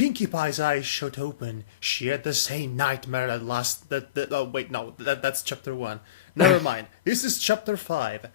Pinkie Pie's eyes shut open. She had the same nightmare that's chapter 1. Never mind. This is chapter 5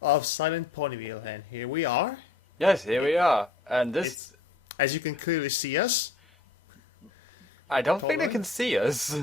of Silent Ponyville, and here we are. Yes, here we are. And this... as you can clearly see us. I don't think they can see us.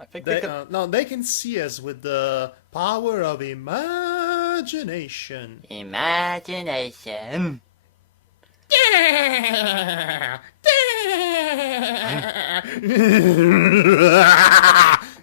I think they can... No, they can see us with the power of imagination. Imagination.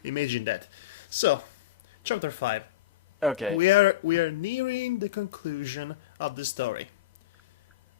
Imagine that. So, chapter 5. Okay. We are nearing the conclusion of the story.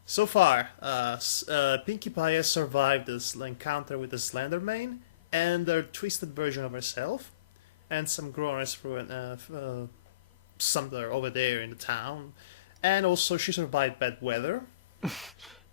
So far, Pinkie Pie has survived this encounter with the Slender Man and a twisted version of herself, and some groaners somewhere over there in the town, and also she survived bad weather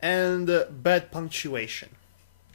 and bad punctuation.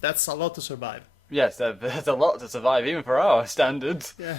That's a lot to survive. Yes, that's a lot to survive, even for our standards. Yeah.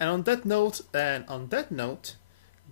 And on that note,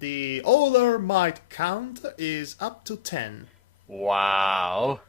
the All Might count is up to 10. Wow.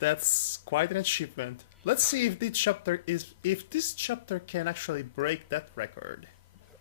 That's quite an achievement. Let's see if this chapter can actually break that record.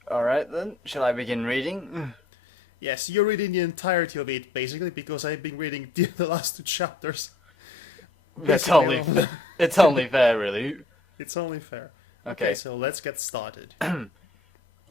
Alright then, shall I begin reading? Yes, you're reading the entirety of it, basically, because I've been reading the last 2 chapters. It's only fair, really. It's only fair. Okay, so let's get started. A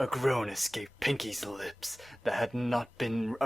groan escaped Pinkie's lips that had not been...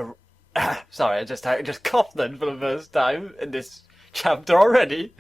Sorry, I just coughed then for the first time in this chapter already.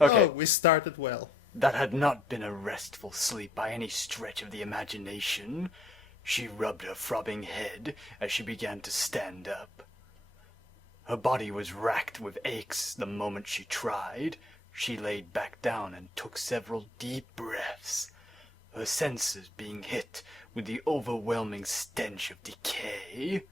Okay. Oh, we started well. That had not been a restful sleep by any stretch of the imagination. She rubbed her throbbing head as she began to stand up. Her body was racked with aches the moment she tried. She laid back down and took several deep breaths, her senses being hit with the overwhelming stench of decay.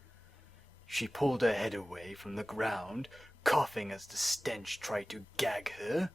She pulled her head away from the ground, coughing as the stench tried to gag her.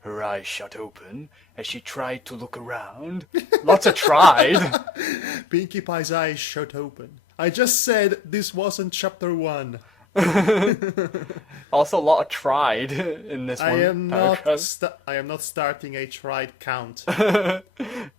Her eyes shut open as she tried to look around. Lots of tried. Pinkie Pie's eyes shut open. I just said this wasn't chapter 1. Also a lot of tried in this one. I am not starting a tried count.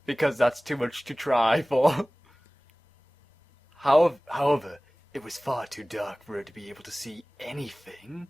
Because that's too much to try for. However, it was far too dark for her to be able to see anything.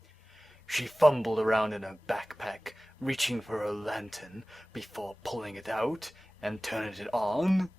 She fumbled around in her backpack, reaching for her lantern before pulling it out and turning it on.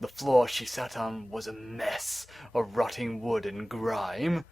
The floor she sat on was a mess of rotting wood and grime.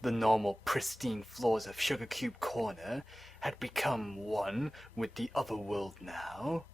The normal pristine floors of Sugar Cube Corner had become one with the other world now.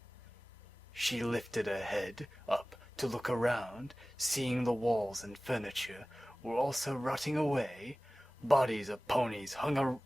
She lifted her head up to look around, seeing the walls and furniture were also rotting away. Bodies of ponies hung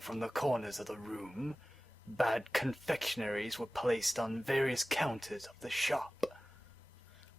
from the corners of the room. Bad confectionaries were placed on various counters of the shop.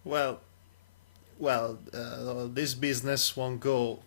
Well, this business won't go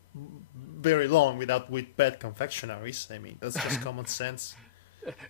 very long with bad confectionaries. I mean, that's just common sense.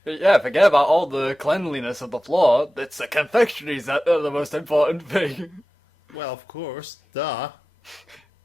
Yeah, forget about all the cleanliness of the floor. It's the confectionaries that are the most important thing. Well, of course, duh.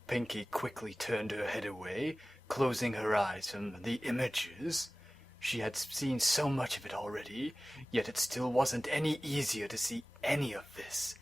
Pinkie quickly turned her head away, closing her eyes from the images. She had seen so much of it already, yet it still wasn't any easier to see any of this.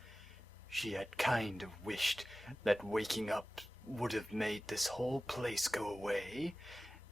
She had kind of wished that waking up would have made this whole place go away,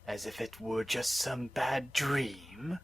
as if it were just some bad dream.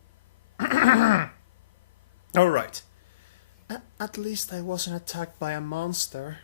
Alright. At least I wasn't attacked by a monster.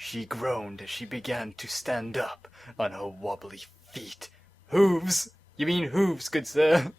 She groaned as she began to stand up on her wobbly feet. Hooves? You mean hooves, good sir?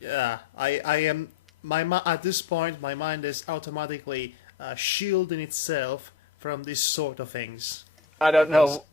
Yeah, I am... at this point, my mind is automatically shielding itself from this sort of things. I don't know.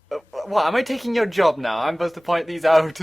What, am I taking your job now? I'm supposed to point these out.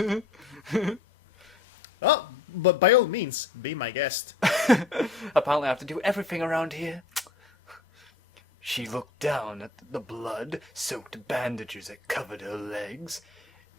Oh, but by all means, be my guest. Apparently I have to do everything around here. She looked down at the blood-soaked bandages that covered her legs.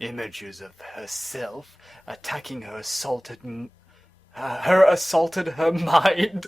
Images of herself attacking her assaulted her mind.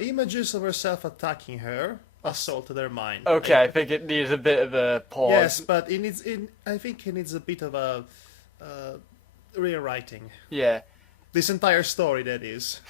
Images of herself attacking her assaulted her mind. Okay, I think it needs a bit of a pause. Yes, but I think it needs a bit of a rewriting. Yeah. This entire story, that is.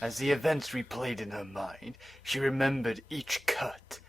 As the events replayed in her mind, she remembered each cut,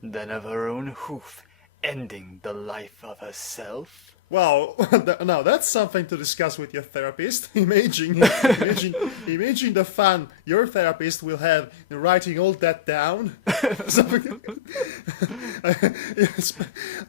then of her own hoof, ending the life of herself. Well, now that's something to discuss with your therapist. Imagine the fun your therapist will have in writing all that down.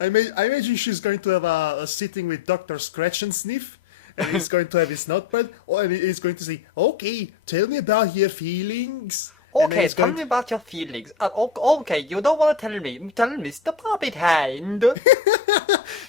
I imagine she's going to have a sitting with Dr. Scratch and Sniff, and he's going to have his notepad, and he's going to say, "Okay, tell me about your feelings." Okay, tell me about your feelings. Okay, you don't want to tell me. Tell Mr. Puppet Hand.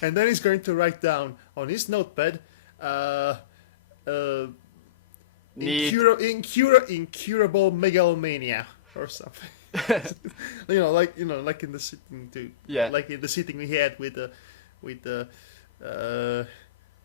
And then he's going to write down on his notepad, incurable megalomania or something. like in the sitting like in the sitting we had with the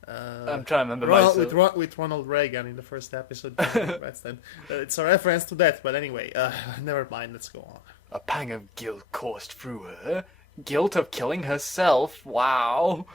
I'm trying to remember myself. With Ronald Reagan in the first episode. It's a reference to that, but anyway, never mind. Let's go on. A pang of guilt coursed through her. Guilt of killing herself. Wow.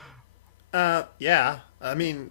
Yeah. I mean,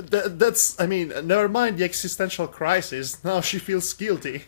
that's. I mean, never mind the existential crisis. Now she feels guilty.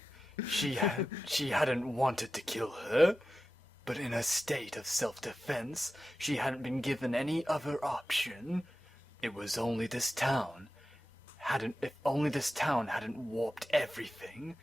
She hadn't wanted to kill her, but in a state of self-defense, she hadn't been given any other option. It was only this town. If only this town hadn't warped everything.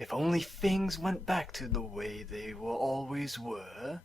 If only things went back to the way they always were.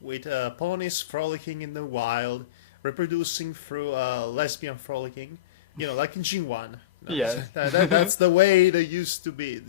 With ponies frolicking in the wild, reproducing through lesbian frolicking, like in Jinwan. Yeah, that's the way they used to be.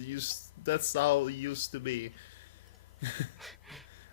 That's how it used to be.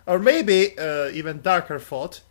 Or maybe even darker thought.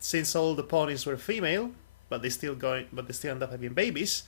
Since all the ponies were female, but they still end up having babies,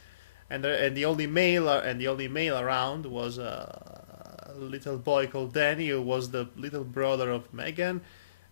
and the only male around was a little boy called Danny, who was the little brother of Megan,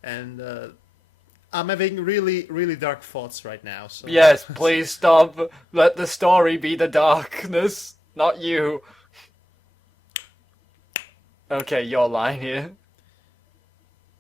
and I'm having really, really dark thoughts right now. So yes, please stop. Let the story be the darkness, not you. Okay, your line here.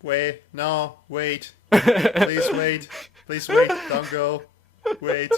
Wait. Please wait. Please wait. Don't go. Wait.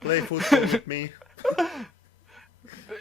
Play football with me.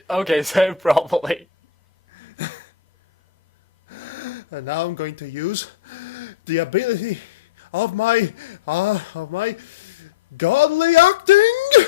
Okay, say it properly. And now I'm going to use the ability of my godly acting.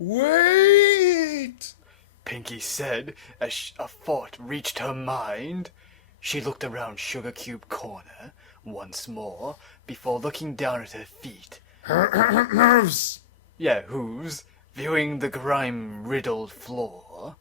Wait. Pinkie said as a thought reached her mind. She looked around Sugar Cube Corner once more before looking down at her feet. Nerves. Yeah, hooves, viewing the grime-riddled floor.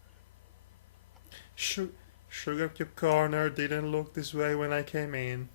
Sugar Cube Corner didn't look this way when I came in.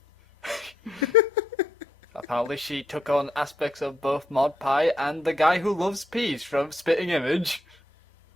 Apparently she took on aspects of both Mod Pie and the guy who loves peas from Spitting Image.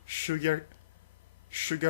Sugar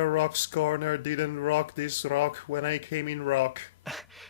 Rock's Corner didn't rock this rock when I came in rock.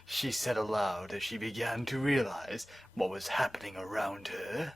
She said aloud as she began to realize what was happening around her.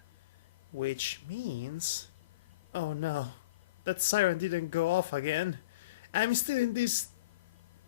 Which means... Oh no, that siren didn't go off again. I'm still in this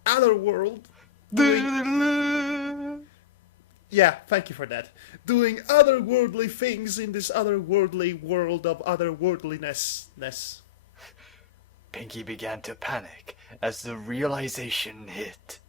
other world. Yeah, thank you for that. Doing otherworldly things in this otherworldly world of otherworldliness. Pinkie began to panic as the realization hit.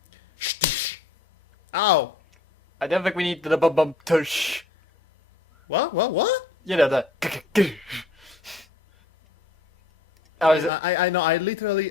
Ow! I don't think we need the bump tush. What? You know, the... I know. I literally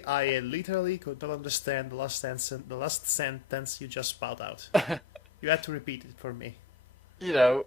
could not understand the last sentence you just spout out. You had to repeat it for me. You know,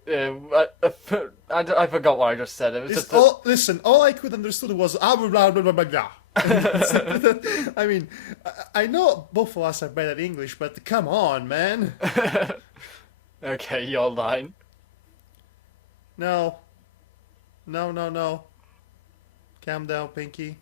I forgot what I just said. It was Listen, all I could understood was blah blah blah blah blah. I mean, I know both of us are bad at English, but come on, man. Okay, your line. No. Calm down, Pinkie.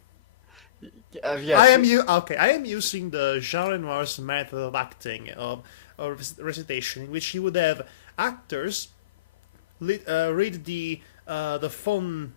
Yes. I am using the Jean Renoir's method of acting of recitation, in which you would have actors read the phone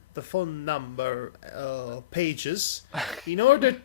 number pages in order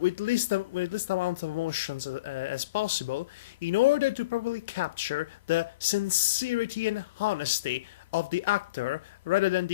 with least amount of emotions as possible, in order to properly capture the sincerity and honesty of the actor rather than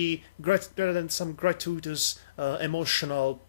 some gratuitous emotional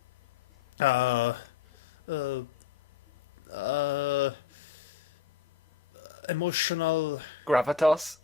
uh, uh, emotional. Gravitas?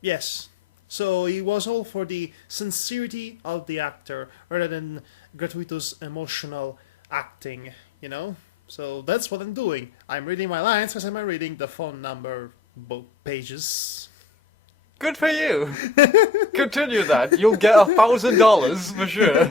Yes. So it was all for the sincerity of the actor rather than gratuitous emotional acting, you know? So that's what I'm doing. I'm reading my lines as I'm reading the phone number pages. Good for you. Continue that. You'll get $1,000 for sure.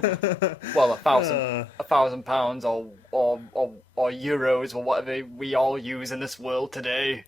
Well, £1,000 or euros or whatever we all use in this world today.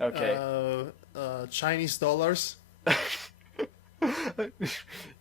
Okay. Chinese dollars.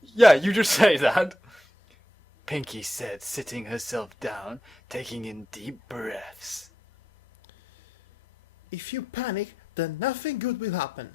Yeah, you just say that. Pinkie said, sitting herself down, taking in deep breaths. If you panic, then nothing good will happen.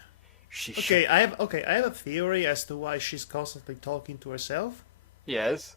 She I have a theory as to why she's constantly talking to herself. Yes.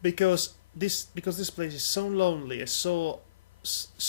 Because this place is so lonely, so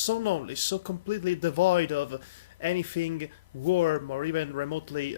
lonely, so completely devoid of anything warm or even remotely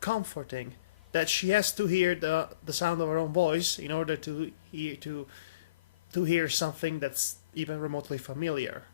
comforting, that she has to hear the sound of her own voice in order to hear something that's even remotely familiar.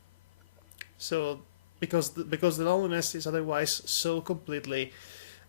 So because the loneliness is otherwise so completely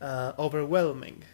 overwhelming.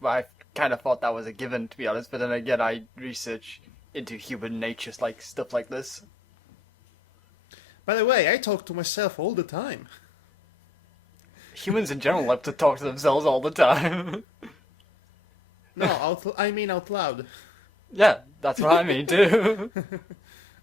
Well, I kind of thought that was a given, to be honest, but then again, I research into human nature, like stuff like this. By the way, I talk to myself all the time. Humans in general like to talk to themselves all the time. No, I mean out loud. Yeah, that's what I mean too.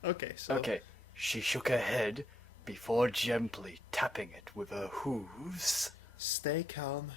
Okay, so... Okay, she shook her head before gently tapping it with her hooves. Stay calm,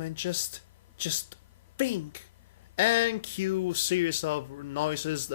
and just think. And cue series of noises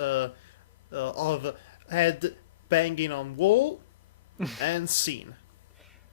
of head banging on wall and scene.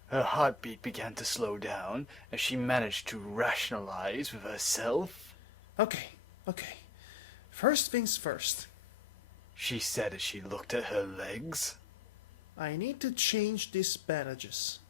Her heartbeat began to slow down as she managed to rationalize with herself. Okay. First things first. She said as she looked at her legs. I need to change these bandages.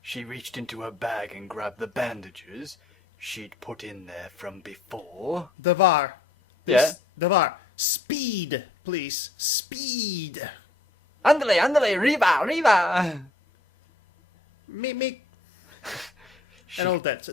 She reached into her bag and grabbed the bandages she'd put in there from before. Devar. Yeah? Devar. Speed, please. Speed. Andale, arriba! Me. And all that.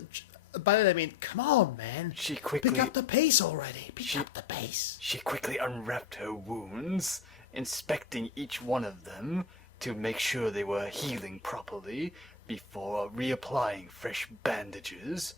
By that I mean, come on, man. She quickly... Pick up the pace already. Pick up the pace. She quickly unwrapped her wounds, inspecting each one of them to make sure they were healing properly before reapplying fresh bandages.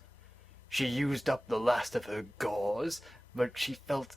She used up the last of her gauze, but she felt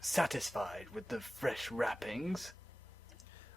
satisfied with the fresh wrappings.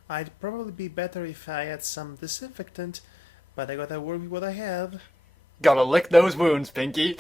I'd probably be better if I had some disinfectant, but I gotta work with what I have. Gotta lick those wounds, Pinkie.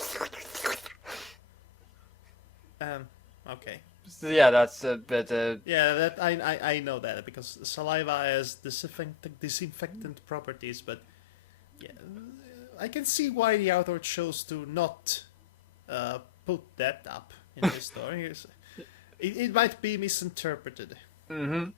Okay. So yeah, that's a bit... Yeah, that I know that, because saliva has disinfectant properties, but yeah, I can see why the author chose to not put that up in the story. It might be misinterpreted. Mm-hmm.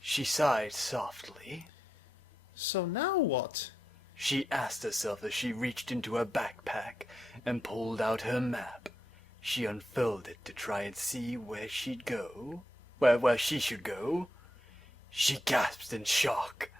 She sighed softly. So now what? She asked herself as she reached into her backpack and pulled out her map. She unfurled it to try and see where she'd go. Where she should go. She gasped in shock.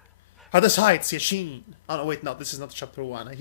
Other side, Yashin. Oh no, wait, no, this is not chapter 1. I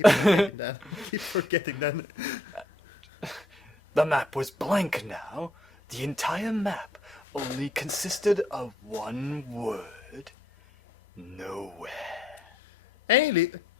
keep forgetting that. The map was blank now. The entire map only consisted of one word. Nowhere.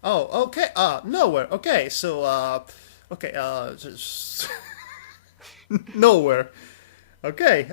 Oh, okay. Nowhere. Okay, so just nowhere. Okay.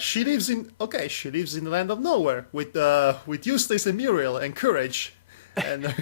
She lives in the land of nowhere with Eustace and Muriel and courage, and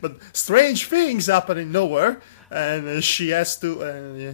but strange things happen in nowhere, and she has to.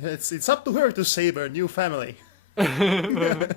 It's up to her to save her new family. And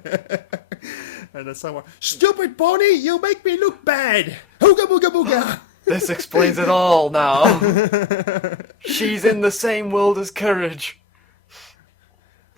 then someone, stupid pony, you make me look bad. Hooga booga booga. This explains it all now. She's in the same world as Courage.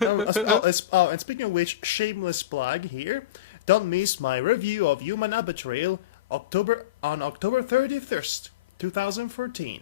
And speaking of which, shameless plug here. Don't miss my review of Human Betrayal on October 31st, 2014.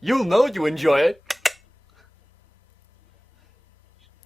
You'll know you enjoy it.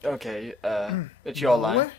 Okay, it's your line. Nowhere?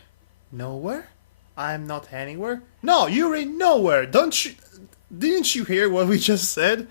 Nowhere? I'm not anywhere? No, you're in nowhere! Didn't you hear what we just said?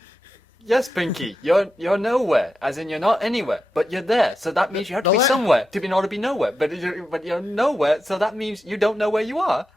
Yes, Pinkie, you're nowhere, as in you're not anywhere, but you're there, so that means you have to be The la- somewhere to be in order to be nowhere. But you're nowhere, so that means you don't know where you are.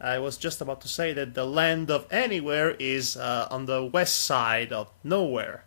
I was just about to say that the land of anywhere is on the west side of nowhere.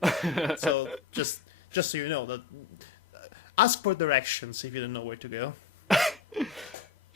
So just so you know that, ask for directions if you don't know where to go.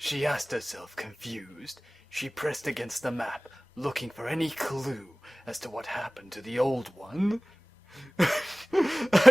She asked herself, confused. She pressed against the map, looking for any clue as to what happened to the old one.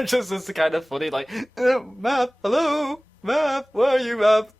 Just it's kind of funny, like, map, hello, map, where are you, map?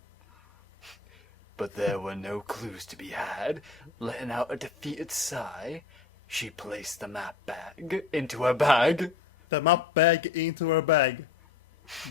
But there were no clues to be had. Letting out a defeated sigh, she placed the map bag into her bag. The map bag into her bag.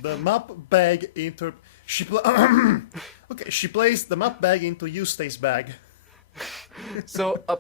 The map bag into... Okay, she placed the map bag into Eustace's bag. So are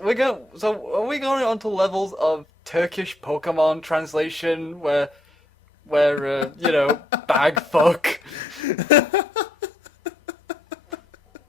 we going on to levels of Turkish Pokemon translation where bag fuck?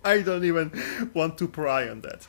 I don't even want to pry on that.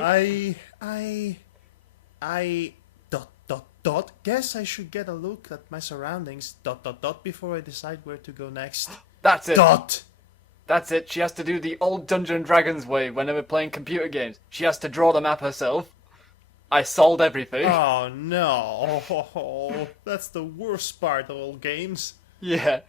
I guess I should get a look at my surroundings before I decide where to go next. That's it. Dot. That's it. She has to do the old Dungeons and Dragons way whenever playing computer games. She has to draw the map herself. I solved everything. Oh no. That's the worst part of all games. Yeah.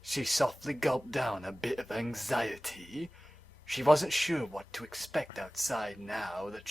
She softly gulped down a bit of anxiety. She wasn't sure what to expect outside now that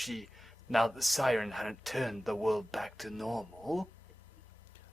the siren hadn't turned the world back to normal.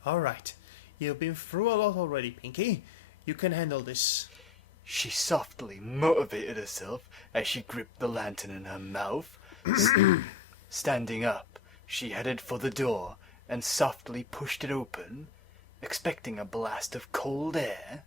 Alright. You've been through a lot already, Pinkie. You can handle this. She softly motivated herself as she gripped the lantern in her mouth. Standing up, she headed for the door and softly pushed it open, expecting a blast of cold air.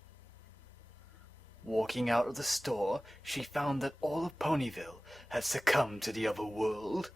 Walking out of the store, she found that all of Ponyville had succumbed to the other world.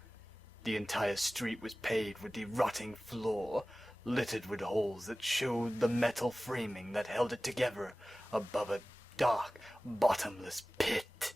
The entire street was paved with the rotting floor, littered with holes that showed the metal framing that held it together above a dark, bottomless pit.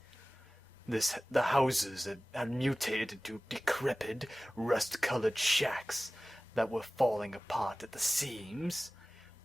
The houses had mutated into decrepit, rust-colored shacks that were falling apart at the seams.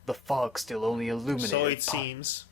The fog still only illuminated... So it seems.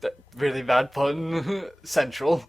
That really bad pun. Central.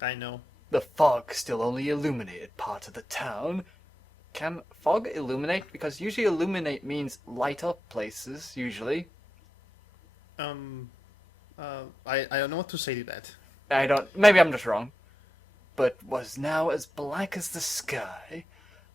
I know. The fog still only illuminated part of the town. Can fog illuminate? Because usually illuminate means light up places, usually. I don't know what to say to that. Maybe I'm just wrong. But was now as black as the sky.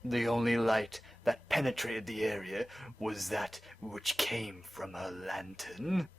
The only light that penetrated the area was that which came from her lantern.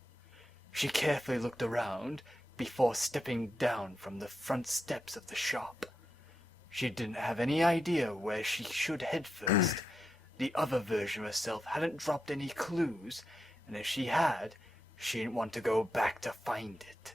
She carefully looked around before stepping down from the front steps of the shop. She didn't have any idea where she should head first. The other version of herself hadn't dropped any clues, and if she had, she didn't want to go back to find it.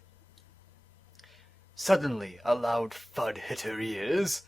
Suddenly, a loud thud hit her ears,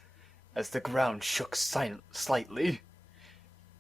as the ground shook slightly.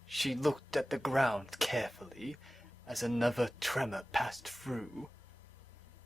She looked at the ground carefully, as another tremor passed through.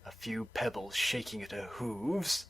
A few pebbles shaking at her hooves.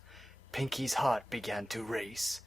Pinkie's heart began to race.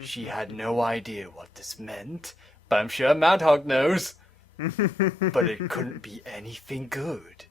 She had no idea what this meant, but I'm sure Madhog knows. But it couldn't be anything good.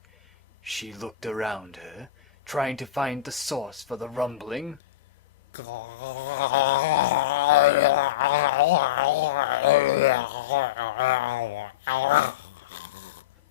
She looked around her, trying to find the source for the rumbling.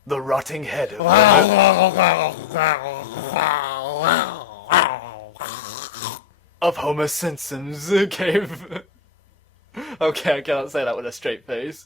The rotting head of Homer Simpson's came... Okay, I cannot say that with a straight face.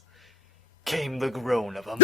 Came the groan of a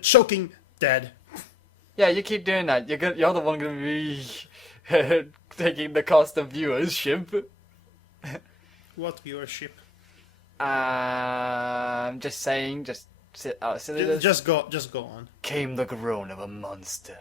Choking dead. Yeah, you keep doing that. You're the one going to be taking the cost of viewership. What viewership? Just saying, just sit out. Just go on. Came the groan of a monster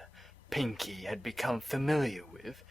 Pinkie had become familiar with.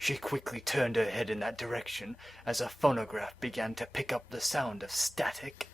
She quickly turned her head in that direction as a phonograph began to pick up the sound of static.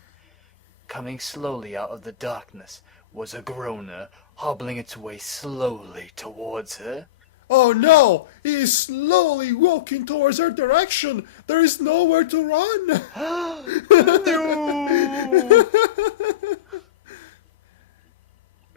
Coming slowly out of the darkness was a groaner, hobbling its way slowly towards her. Oh no! He is slowly walking towards our direction! There is nowhere to run! No!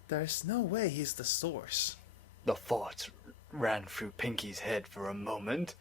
There's no way he's the source. The thoughts ran through Pinkie's head for a moment,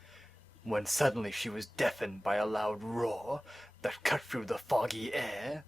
when suddenly she was deafened by a loud roar that cut through the foggy air.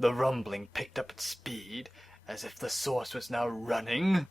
The rumbling picked up its speed, as if the source was now running.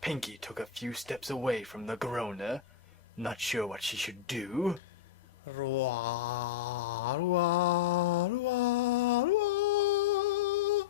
Pinkie took a few steps away from the groaner, not sure what she should do. Rua, rua, rua, rua.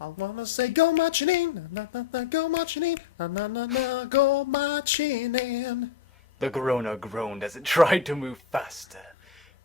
I wanna say go marching in, na na na, go marching in, na na na na, go marching in. The groaner groaned as it tried to move faster.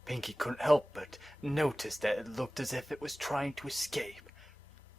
Pinkie couldn't help but notice that it looked as if it was trying to escape.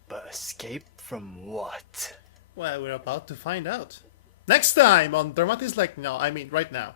But escape from what? Well, we're about to find out. Next time on Dramatis Lectio. No, I mean right now.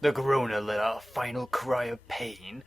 The groaner let out a final cry of pain,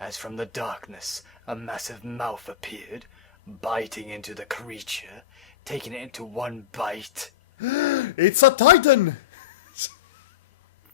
as from the darkness a massive mouth appeared, biting into the creature, taking it into one bite. It's a titan!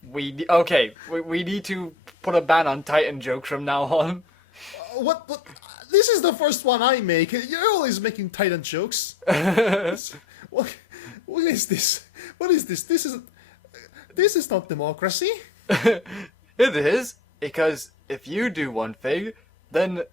We need to put a ban on Titan jokes from now on. What? This is the first one I make. You're always making titan jokes. What is this? What is this? This is not democracy. It is, because if you do one thing, then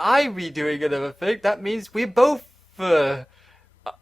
I be doing another thing. That means we're both, well,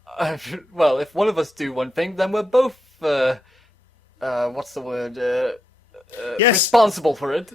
if one of us do one thing, then we're both, what's the word, Yes. responsible for it.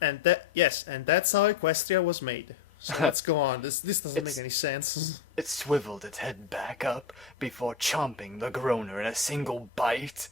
And that's how Equestria was made. So let's go on. This doesn't make any sense. It swiveled its head back up before chomping the groaner in a single bite.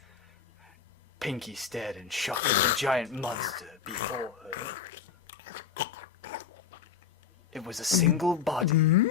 Pinkie stared in shock at the giant monster before her. It was a single body,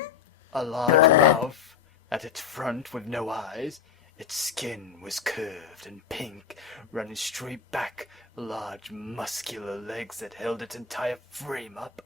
a large mouth at its front with no eyes. Its skin was curved and pink, running straight back, large muscular legs that held its entire frame up.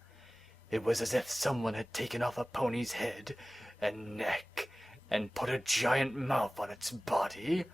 It was as if someone had taken off a pony's head and neck and put a giant mouth on its body.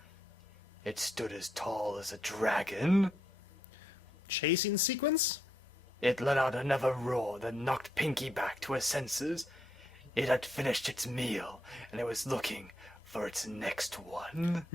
It stood as tall as a dragon. Chasing sequence? It let out another roar that knocked Pinkie back to her senses. It had finished its meal, and it was looking for its next one.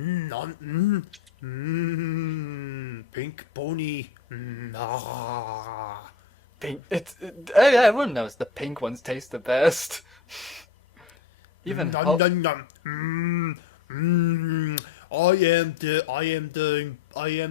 Pink pony. Pink. Everyone knows the pink ones taste the best. Even I am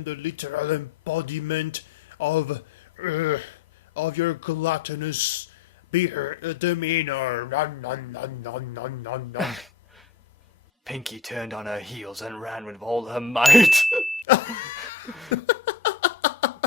the literal embodiment of your gluttonous demeanor. Pinkie turned on her heels and ran with all her might.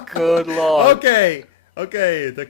Good lord. Okay. The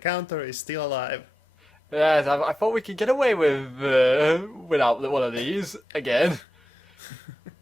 counter is still alive. Yes, I thought we could get away without one of these again.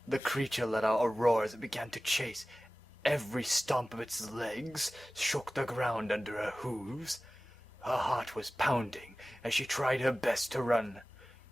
The creature let out a roar as it began to chase. Every stomp of its legs shook the ground under her hooves. Her heart was pounding as she tried her best to run.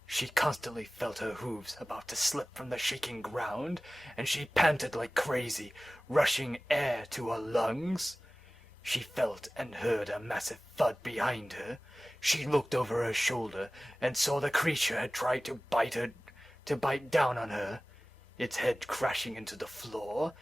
She constantly felt her hooves about to slip from the shaking ground, and she panted like crazy, rushing air to her lungs. She felt and heard a massive thud behind her. She looked over her shoulder and saw the creature had tried to bite down on her, its head crashing into the floor.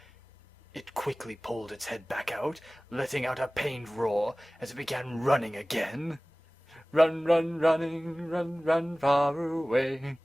It quickly pulled its head back out, letting out a pained roar as it began running again. Run, run, running, run, run far away.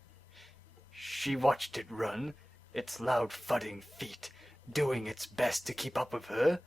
She watched it run, its loud thudding feet doing its best to keep up with her.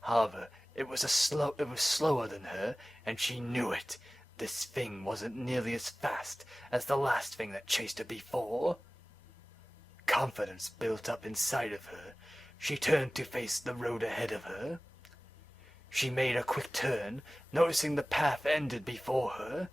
However, it was slower than her, and she knew it. This thing wasn't nearly as fast as the last thing that chased her before. Confidence built up inside of her. She turned to face the road ahead of her. She made a quick turn, noticing the path ended before her.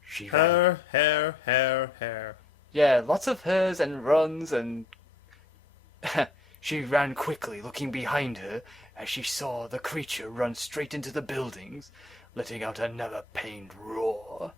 She ran. Hair. Yeah, lots of hers and runs and... She ran quickly, looking behind her, as she saw the creature run straight into the buildings, letting out another pained roar.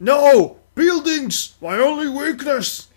No! Buildings! My only weakness!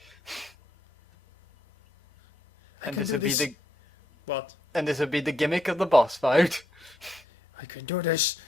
And this would be the... What? And this would be the gimmick of the boss fight. I can do this.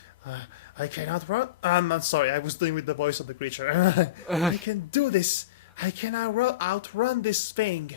I can outrun. I'm sorry, I was doing with the voice of the creature. I can do this. I can outrun this thing.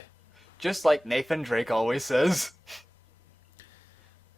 Just like Nathan Drake always says.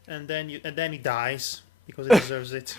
And then he dies because he deserves it.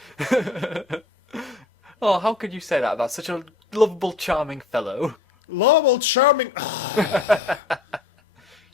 Oh, how could you say that about such a lovable, charming fellow? Lovable, charming.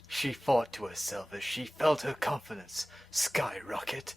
She thought to herself as she felt her confidence skyrocket.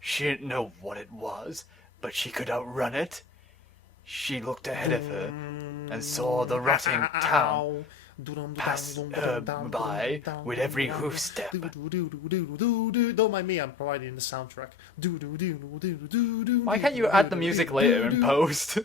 She didn't know what it was, but she could outrun it. She looked ahead of her and saw the rotting town pass her by with every hoof step. Don't mind me, I'm providing the soundtrack. Why can't you add the music later in post?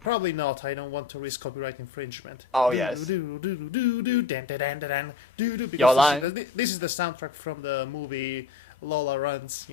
Probably not. I don't want to risk copyright infringement. Oh, yes. Your line. This is the soundtrack from the movie Lola Runs,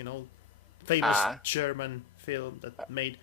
famous German film that made...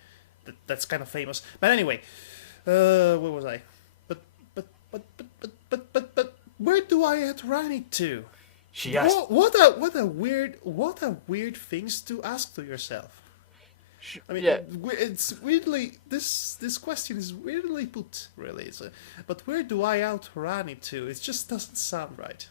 That's kind of famous. But anyway, where was I? But where do I outrun it to? She asked... What a weird things to ask to yourself. I mean, yeah. It's weirdly this question is weirdly put, really. But where do I outrun it to? It just doesn't sound right.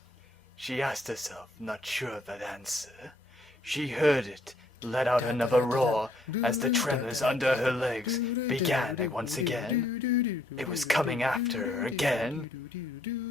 She asked herself, not sure of that answer. She heard it let out another roar as the tremors under her legs began once again. It was coming after her again,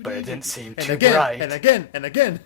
but it didn't seem too bright. And again, and again.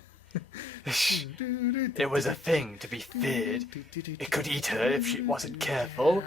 It was a thing to be feared. It could eat her if she wasn't careful.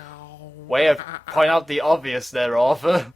Way of point out the obvious there, Arthur.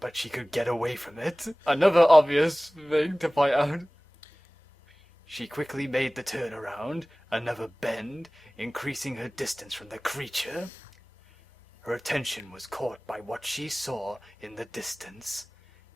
But she could get away from it. Another obvious thing to point out. She quickly made the turn around, another bend, increasing her distance from the creature. Her attention was caught by what she saw in the distance.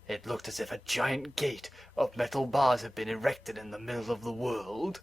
It looked as if a giant gate of metal bars had been erected in the middle of the world,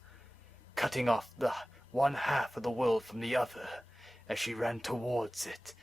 cutting off the one half of the world from the other. As she ran towards it,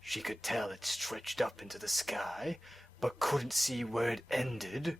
she could tell it stretched up into the sky, but couldn't see where it ended.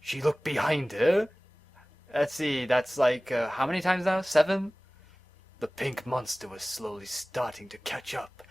She looked behind her. Let's see, that's like, how many times now? 7? The pink monster was slowly starting to catch up,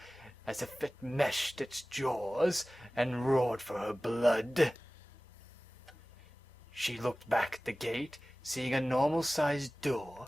as if it meshed its jaws and roared for her blood. She looked back at the gate, seeing a normal-sized door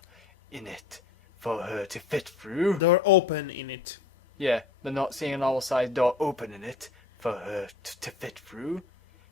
in it for her to fit through. Door open in it. Yeah, they're not seeing a normal-sized door. Open in it for her to fit through.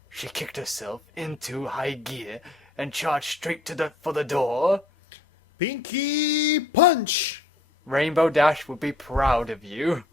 She kicked herself into high gear and charged straight for the door. Pinkie punch! Rainbow Dash would be proud of you.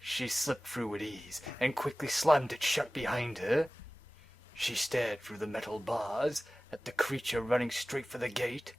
She slipped through with ease and quickly slammed it shut behind her. She stared through the metal bars at the creature running straight for the gate.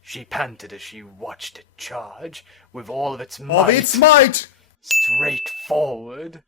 She panted as she watched it charge with all of its might. Of its might! Straight forward.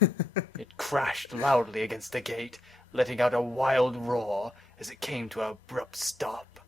It crashed loudly against the gate, letting out a wild roar as it came to an abrupt stop.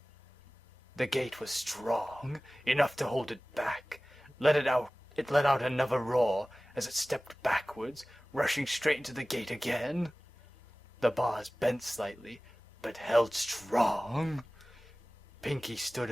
The gate was strong, enough to hold it back. It let out another roar as it stepped backwards, rushing straight into the gate again. The bars bent slightly, but held strong. Pinkie stood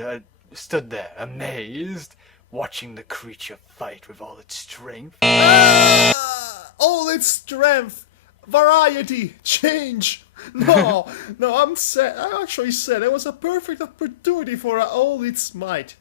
there, amazed, watching the creature fight with all its strength. All its strength! Variety! Change! No, I'm sad. I actually said it was a perfect opportunity for all its might.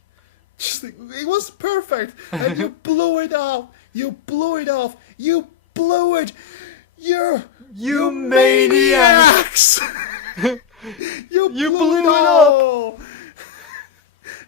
It was perfect, and you blew it off. You blew it off. You blew it. You maniacs! you blew it off.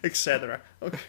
Etc. Okay.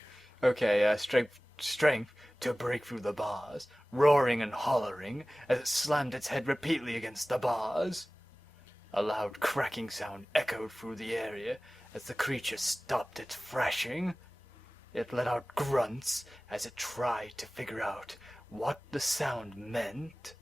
Okay, strength to break through the bars, roaring and hollering as it slammed its head repeatedly against the bars. A loud cracking sound echoed through the area as the creature stopped its thrashing. It let out grunts as it tried to figure out what the sound meant.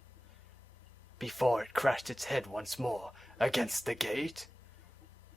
before it crashed its head once more against the gate.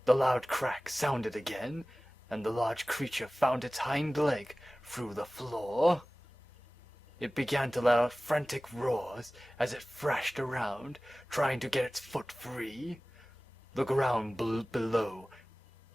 The loud crack sounded again, and the large creature found its hind leg through the floor. It began to let out frantic roars as it thrashed around, trying to get its foot free. The ground below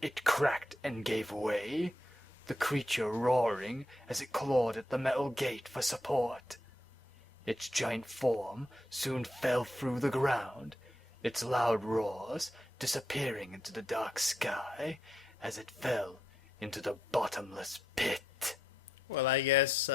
it cracked and gave way, the creature roaring as it clawed at the metal gate for support. Its giant form soon fell through the ground, its loud roars disappearing into the dark sky as it fell into the bottomless pit. Well, I guess,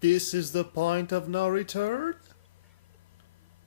this is the point of no return?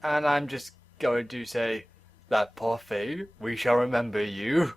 And I'm just going to say, that poor thing, we shall remember you,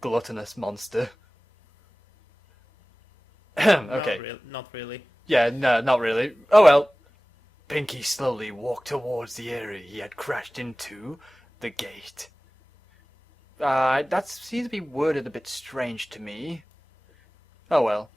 gluttonous monster. Okay. Not really. Yeah, no, not really. Oh well. Pinkie slowly walked towards the area he had crashed into, the gate. That seems to be worded a bit strange to me. Oh well.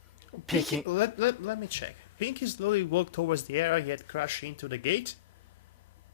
Pinkie, let me check. Pinkie slowly walked towards the area he had crashed into the gate.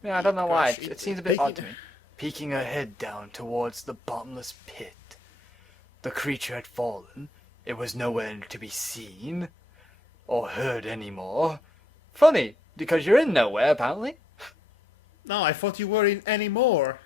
Yeah, I don't know why. It seems a bit odd to me. Peeking her head down towards the bottomless pit. The creature had fallen. It was nowhere to be seen or heard anymore. Funny, because you're in nowhere, apparently. No, I thought you were in any more.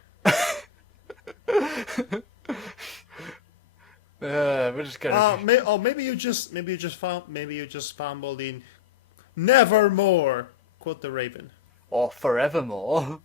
We're just gonna. Maybe you just fumbled in nevermore. Quote the Raven. Or forevermore.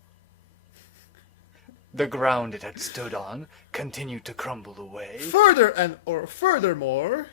The ground it had stood on continued to crumble away. Furthermore.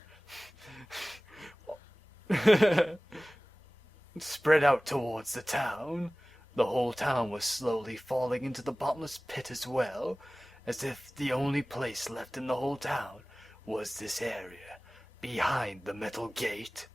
Spread out towards the town. The whole town was slowly falling into the bottomless pit as well, as if the only place left in the whole town was this area, behind the metal gate.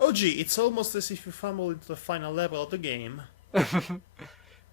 Oh gee, it's almost as if you fumbled into the final level of the game.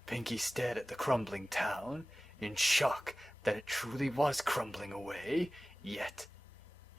Pinkie stared at the crumbling town, in shock that it truly was crumbling away, yet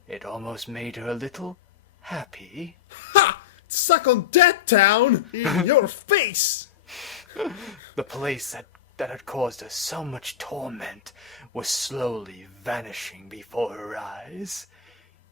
it almost made her a little happy. Ha! Suck on that town! In your face! The place that had caused her so much torment was slowly vanishing before her eyes.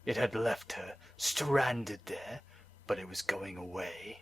It had left her stranded there, but it was going away.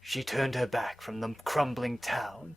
She turned her back from the crumbling town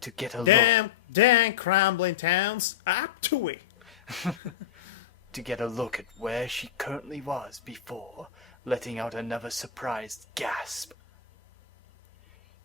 to get a look. Damn crumbling towns, up to it. To get a look at where she currently was before letting out another surprised gasp.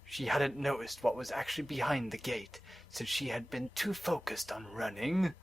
She hadn't noticed what was actually behind the gate, since she had been too focused on running.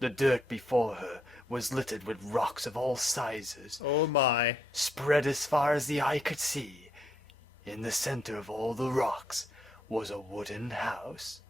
The dirt before her was littered with rocks of all sizes. Oh my. Spread as far as the eye could see. In the center of all the rocks was a wooden house.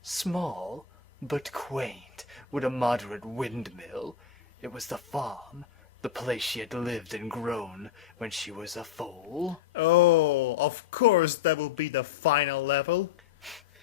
Small, but quaint, with a moderate windmill. It was the farm, the place she had lived and grown when she was a foal. Oh, of course that will be the final level.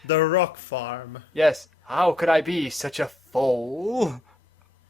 The rock farm. Yes, how could I be such a fool?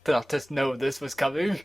Did not just know this was coming.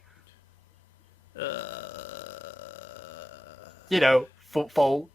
You know, fool.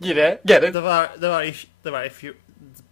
You know, get it? If you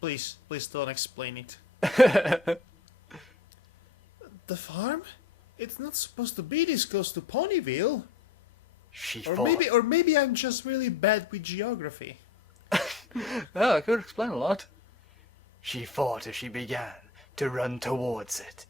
please don't explain it. The farm? It's not supposed to be this close to Ponyville. Or maybe I'm just really bad with geography. Oh, I could explain a lot. She thought as she began to run towards it.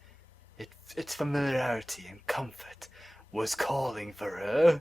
Its familiarity and comfort was calling for her.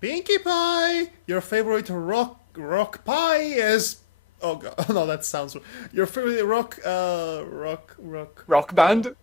Pinkie Pie, your favorite rock pie is. Oh god, no, that sounds. Your favorite rock Band?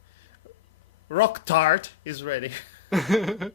Rock tart is ready. The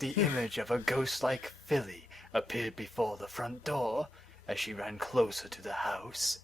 image of a ghost-like filly appeared before the front door as she ran closer to the house.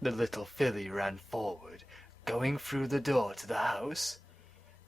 The little filly ran forward, going through the door to the house.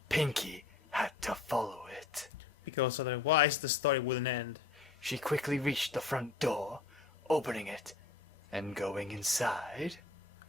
Pinkie had to follow it. Because otherwise the story wouldn't end. She quickly reached the front door, opening it, and going inside.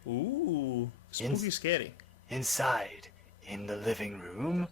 Ooh, spooky scary. Inside, in the living room,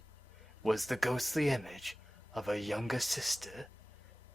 was the ghostly image of a younger sister,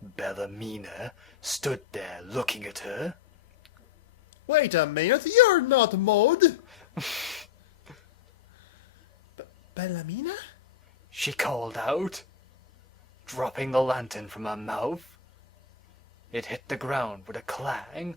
Bellamina stood there looking at her. Wait a minute, you're not Maud! Bellamina? She called out, dropping the lantern from her mouth. It hit the ground with a clang,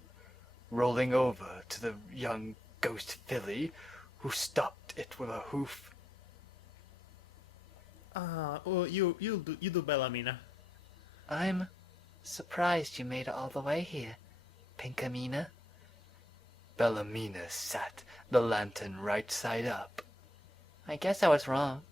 rolling over to the young ghost filly, who stopped it with a hoof. You do Bellamina. I'm surprised you made it all the way here, Pinkamina. Bellamina sat the lantern right side up. I guess I was wrong.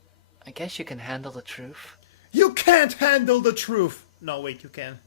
I guess you can handle the truth. You can't handle the truth! No, wait, you can.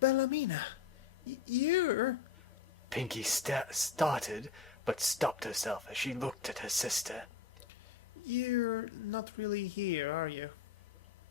Bellamina, you're... Pinkie started, but stopped herself as she looked at her sister. You're not really here, are you?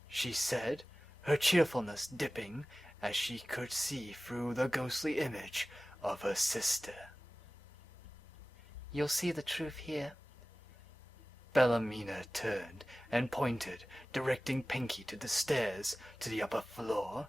She said, her cheerfulness dipping as she could see through the ghostly image of her sister. You'll see the truth here. Bellamina turned and pointed, directing Pinkie to the stairs to the upper floor.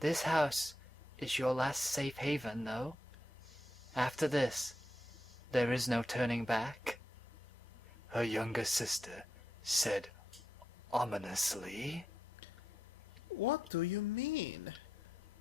This house is your last safe haven, though. After this, there is no turning back. Her younger sister said ominously. What do you mean?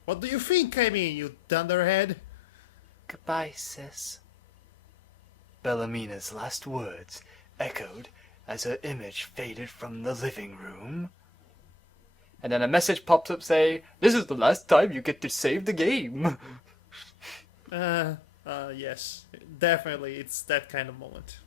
What do you think I mean, you dunderhead? Goodbye, sis. Bellamina's last words echoed as her image faded from the living room. And then a message pops up saying, "This is the last time you get to save the game." Yes. Definitely, it's that kind of moment.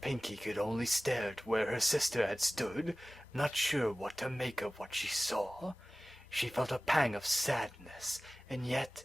Pinkie could only stare at where her sister had stood, not sure what to make of what she saw. She felt a pang of sadness, and yet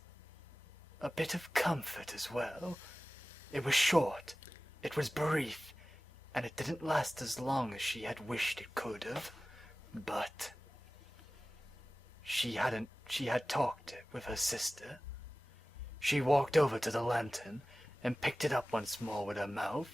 a bit of comfort as well. It was short, it was brief, and it didn't last as long as she had wished it could have. But she had talked with her sister. She walked over to the lantern and picked it up once more with her mouth.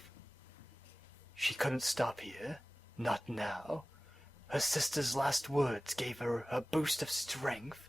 She couldn't stop here, not now. Her sister's last words gave her a boost of strength,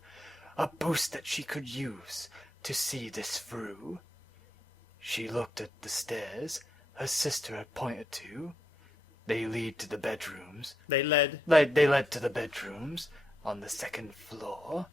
a boost that she could use to see this through. She looked at the stairs her sister had pointed to. They lead to the bedrooms. They led. They led to the bedrooms on the second floor.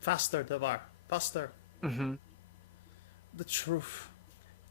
Faster, Devar. Faster. Mm-hmm. The truth.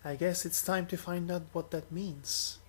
I guess it's time to find out what that means.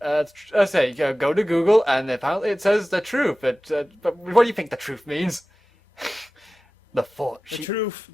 I say, go to Google, and apparently it says the truth. But what do you think the truth means? The thought The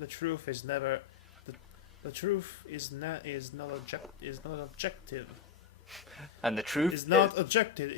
truth is never. The truth is not objective. And the truth It's not objective.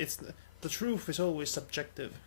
The truth is always subjective.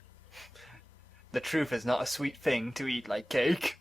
The truth is not a sweet thing to eat like cake.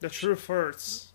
The truth hurts.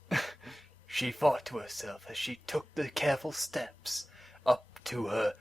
She thought to herself as she took the careful steps up to her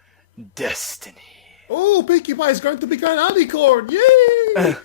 destiny. Oh, Pinkie Pie is going to become an alicorn! Yay!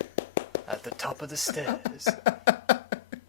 At the top of the stairs,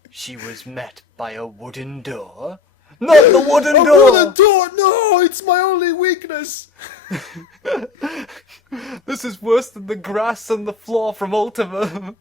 she was met by a wooden door. Not the wooden A door! wooden door! No, it's my only weakness. This is worse than the grass on the floor from Ultima.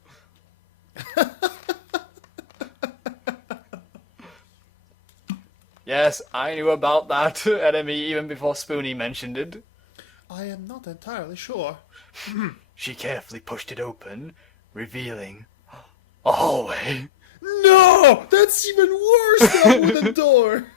Yes, I knew about that enemy even before Spoonie mentioned it. I am not entirely sure. She carefully pushed it open, revealing a hallway. No, that's even worse than a wooden door.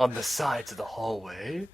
On the sides of the hallway,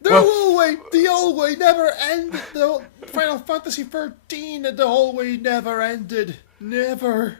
The hallway never ended. The Final Fantasy 13, the hallway never ended. Never.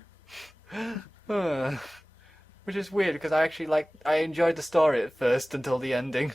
Which is weird because I enjoyed the story at first until the ending.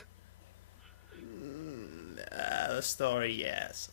The story, yes.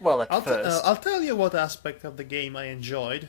Well, at first. I'll tell you what aspect of the game I enjoyed.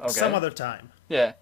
Okay. Some other time. Yeah.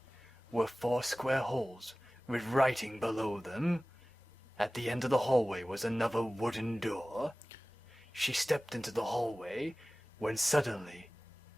were 4 square holes with writing below them. At the end of the hallway was another wooden door. She stepped into the hallway when suddenly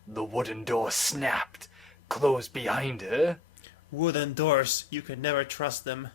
the wooden door snapped, closed behind her. Wooden doors, you can never trust them.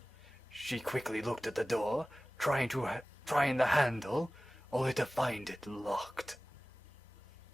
She quickly looked at the door, trying the handle, only to find it locked.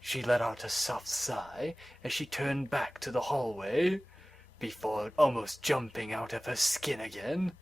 She let out a soft sigh as she turned back to the hallway, before almost jumping out of her skin again.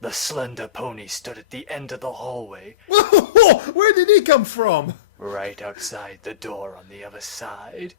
The slender pony stood at the end of the hallway, Where did he come from? right outside the door on the other side.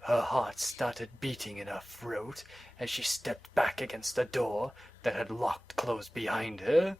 Her heart started beating in her throat as she stepped back against the door that had locked closed behind her.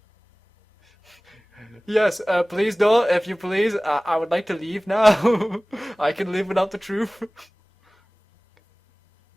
Yes, please, door, if you please. I would like to leave now. I can live without the truth.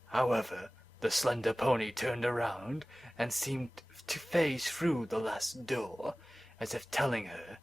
However, the slender pony turned around and seemed to phase through the last door, as if telling her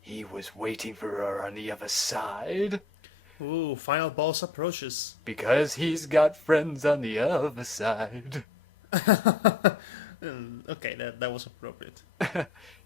he was waiting for her on the other side, Ooh, final boss approaches. because he's got friends on the other side. Okay, that was appropriate.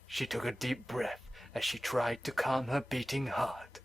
She took a deep breath as she tried to calm her beating heart.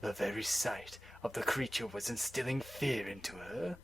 The very sight of the creature was instilling fear into her.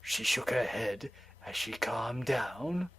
She shook her head as she calmed down.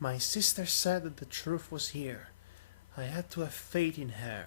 My sister said that the truth was here. I had to have faith in her.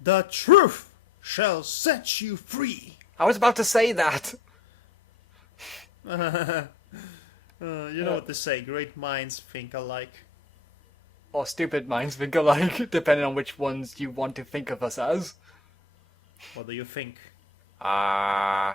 The truth shall set you free. I was about to say that. You know what they say, great minds think alike. Or stupid minds think alike, depending on which ones you want to think of us as. What do you think? I'm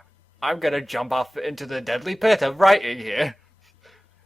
gonna jump off into the deadly pit of writing here.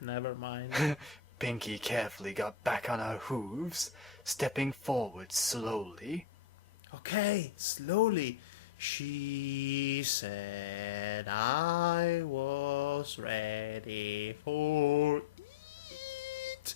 Never mind. Pinkie carefully got back on her hooves, stepping forward slowly. Okay, slowly. She said I was ready for it.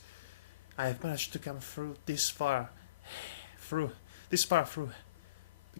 I have managed to come through this far.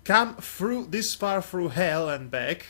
Come through this far through hell and back.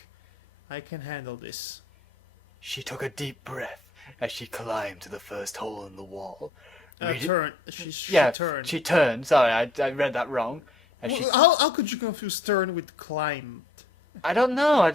I can handle this. She took a deep breath as she climbed to the first hole in the wall. Turn. She Yeah, turned. she turned. Sorry, I read that wrong. And she, How could you confuse turn with climbed? I don't know.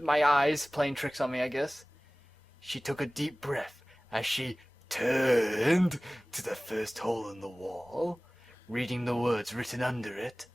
My eyes playing tricks on me, I guess. She took a deep breath as she turned to the first hole in the wall, reading the words written under it.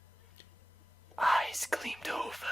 Eyes gleamed over.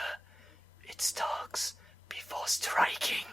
It stalks before striking.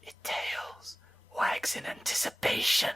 It tails, wags in anticipation.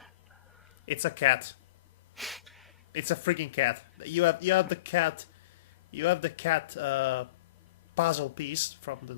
It's a cat. It's a freaking cat. You have the cat. You have the cat puzzle piece from the.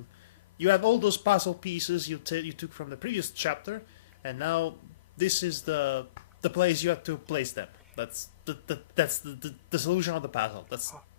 You have all those puzzle pieces you took from the previous chapter, and now this is the place you have to place them. That's the solution of the puzzle.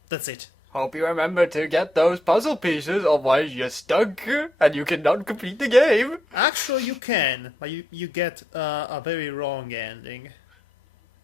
That's it. Hope you remember to get those puzzle pieces, otherwise you're stuck and you cannot complete the game. Actually, you can, but you get a very wrong ending.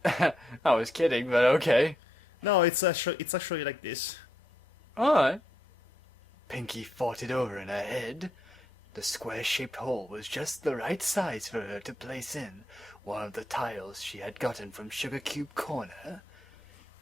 I was kidding, but okay. No, it's actually like this. Alright. Pinkie fought it over in her head. The square-shaped hole was just the right size for her to place in one of the tiles she had gotten from Sugar Cube Corner.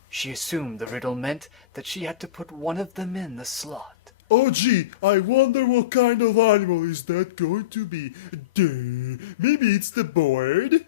She assumed the riddle meant that she had to put one of them in the slot. Oh gee, I wonder what kind of animal is that going to be. Maybe it's the board.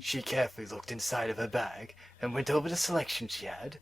She carefully looked inside of her bag and went over the selection she had.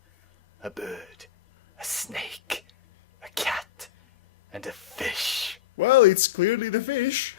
A bird, a snake, a cat, and a fish. Well, it's clearly the fish.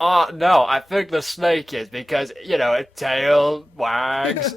No, I think the snake is because, its tail wags.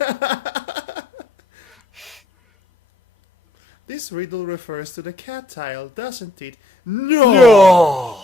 This riddle refers to the cat tile, doesn't it? No!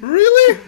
Really?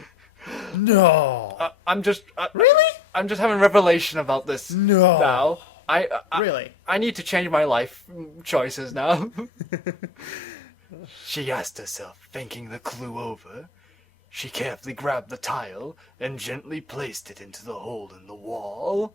No. I'm just... Really? I'm just having a revelation about this No. now. Really? I need to change my life choices now. She asked herself, thinking the clue over. She carefully grabbed the tile and gently placed it into the hole in the wall.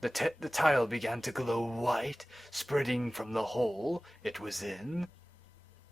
The tile began to glow white, spreading from the hole it was in.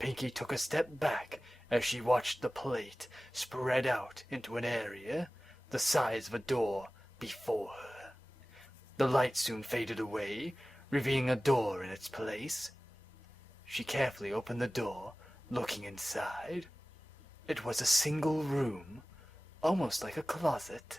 Pinkie took a step back as she watched the plate spread out into an area the size of a door before her. The light soon faded away, revealing a door in its place. She carefully opened the door, looking inside. It was a single room, almost like a closet.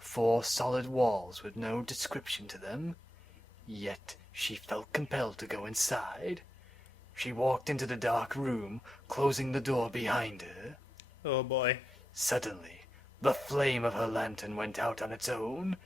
4 solid walls with no description to them. Yet she felt compelled to go inside. She walked into the dark room, closing the door behind her. Oh boy. Suddenly, the flame of her lantern went out on its own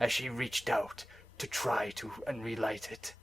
as she reached out to try to relight it.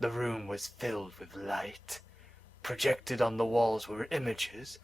The room was filled with light. Projected on the walls were images.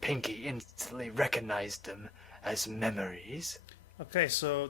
Pinkie instantly recognized them as memories. Okay, so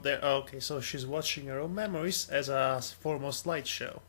she's watching her own memories as a form of slideshow.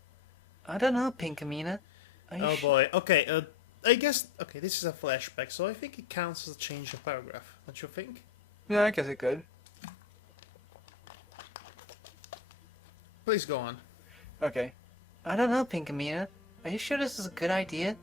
I don't know, Pinkamena. Oh boy. Okay, I guess this is a flashback, so I think it counts as a change of paragraph. Don't you think? Yeah, I guess it could. Please go on. Okay. I don't know, Pinkamena. Are you sure this is a good idea?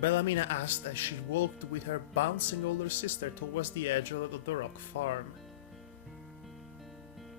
Bellamina asked as she walked with her bouncing older sister towards the edge of the rock farm.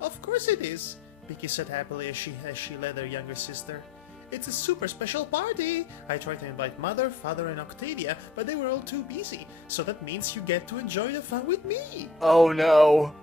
Of course it is, Pinkie said happily as she led her younger sister. It's a super special party! I tried to invite Mother, Father, and Octavia, but they were all too busy, so that means you get to enjoy the fun with me! Oh no.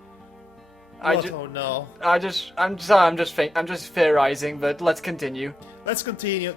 Oh no. I'm sorry, I'm just theorizing, but let's continue. Let's continue.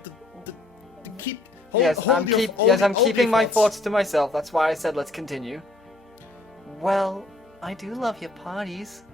I'm keeping my thoughts to myself. That's why I said let's continue. Well, I do love your parties.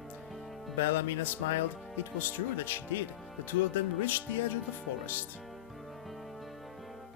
Bellamina smiled. It was true that she did. The two of them reached the edge of the forest.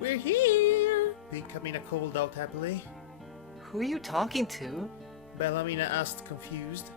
We're here! Pinkamena called out happily. Who are you talking to? Bellamina asked, confused.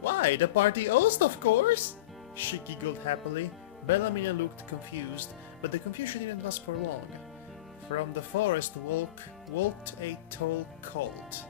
Why, the party host, of course! She giggled happily. Bellamina looked confused, but the confusion didn't last for long. From the forest walked a tall colt.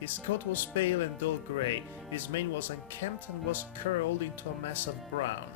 His coat was pale and dull grey, his mane was unkempt and was curled into a mass of brown.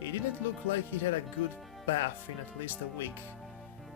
He didn't look like he'd had a good bath in at least a week.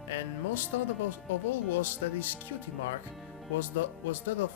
And most odd of all was that his cutie mark was that of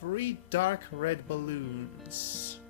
3 dark red balloons.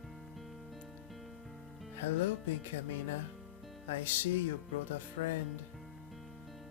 Hello, Pinkamena. I see you brought a friend.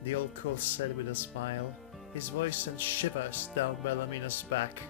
The old colt said with a smile. His voice sent shivers down Bellamina's back.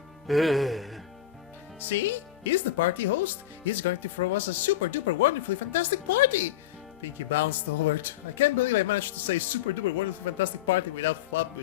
See? He's the party host. He's going to throw us a super duper wonderfully fantastic party. Pinkie bounced over to... I can't believe I managed to say super duper wonderfully fantastic party without flub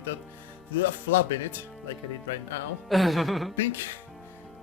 in it, like I did right now.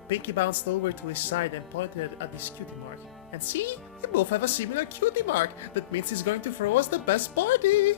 Pinkie bounced over to his side and pointed at his cutie mark. And see? We both have a similar cutie mark. That means he's going to throw us the best party.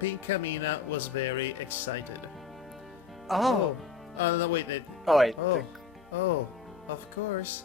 Pinkamena was very excited. Oh. No, wait. Oh wait. Of course.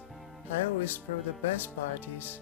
I always throw the best parties.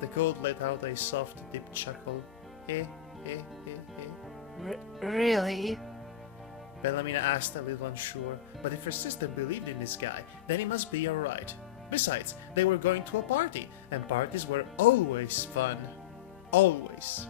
The colt let out a soft, deep chuckle. Really? Bellamina asked, a little unsure, but if her sister believed in this guy, then he must be alright. Besides, they were going to a party, and parties were always fun. Always.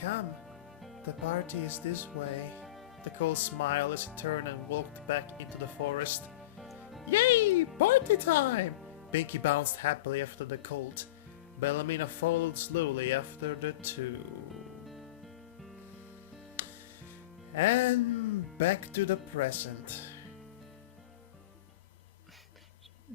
Come, the party is this way. The colt smiled as he turned and walked back into the forest. Yay! Party time! Pinkie bounced happily after the colt. Bellamina followed slowly after the two. And back to the present.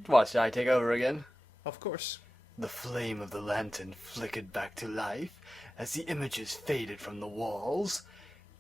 What, should I take over again? Of course. The flame of the lantern flickered back to life as the images faded from the walls.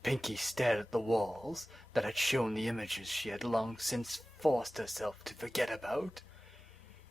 Pinkie stared at the walls that had shown the images she had long since forced herself to forget about.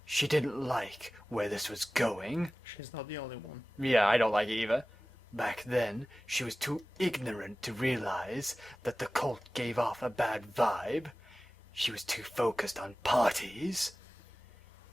She didn't like where this was going. She's not the only one. Yeah, I don't like it either. Back then, she was too ignorant to realize that the cult gave off a bad vibe. She was too focused on parties.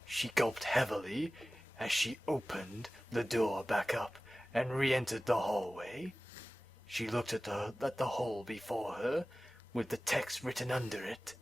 She gulped heavily as she opened the door back up and re-entered the hallway. She looked at the hole before her, with the text written under it.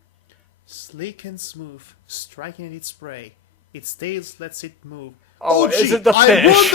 Sleek and smooth, striking in its spray. Its tails lets it move. Oh, gee, is it the fish?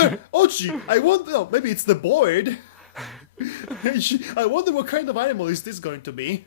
I wonder, oh, maybe it's the board. I wonder what kind of animal is this going to be?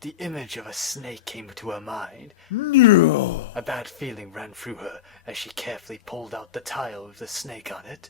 The image of a snake came to her mind. No! A bad feeling ran through her as she carefully pulled out the tile with the snake on it,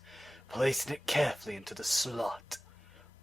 placing it carefully into the slot.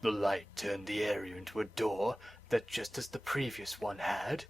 The light turned the area into a door that just as the previous one had.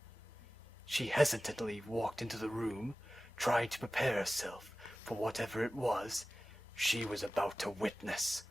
She hesitantly walked into the room, trying to prepare herself for whatever it was she was about to witness.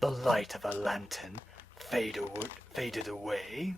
The light of a lantern faded away.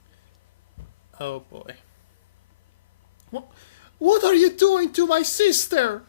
Oh boy. What are you doing to my sister?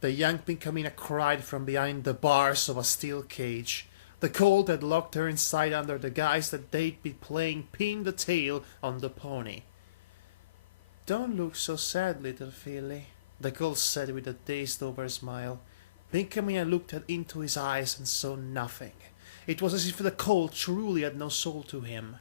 The young Pinkamena cried from behind the bars of a steel cage. The cold had locked her inside under the guise that they'd be playing pin the tail on the pony. Don't look so sad, little filly, the cold said with a dazed-over smile. Pinkamena looked into his eyes and saw nothing. It was as if the cold truly had no soul to him.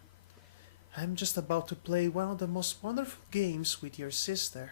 I'm just about to play one of the most wonderful games with your sister.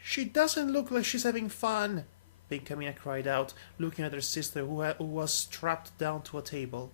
She doesn't look like she's having fun, Pinkamena cried out, looking at her sister who was strapped down to a table.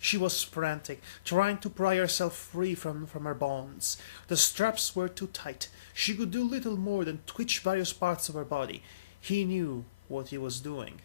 She was frantic, trying to pry herself free from her bonds. The straps were too tight. She could do little more than twitch various parts of her body. He knew what he was doing.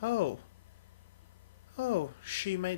Oh, she may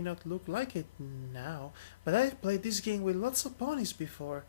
not look like it now, but I've played this game with lots of ponies before.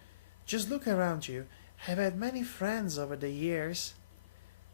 Just look around you. I've had many friends over the years.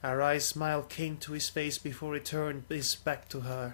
A wry smile came to his face before he turned his back to her.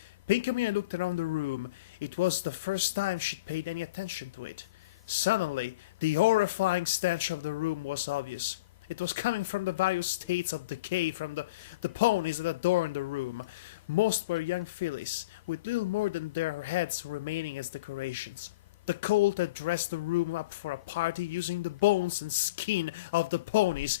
Pinkamena looked around the room. It was the first time she'd paid any attention to it. Suddenly, the horrifying stench of the room was obvious. It was coming from the various states of decay from the ponies that adorned the room. Most were young fillies, with little more than their heads remaining as decorations. The colt had dressed the room up for a party using the bones and skin of the ponies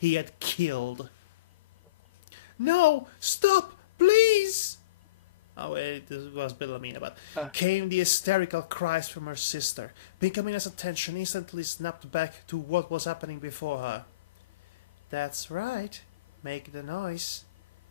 he had killed. No! Stop! Please! Oh, wait, this was Wilhelmina, but came the hysterical cries from her sister. Pinkamina's attention instantly snapped back to what was happening before her. That's right. Make the noise.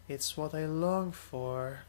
It's what I long for.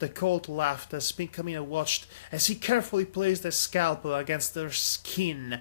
The colt laughed as Pinkamena watched as he carefully placed a scalpel against her skin.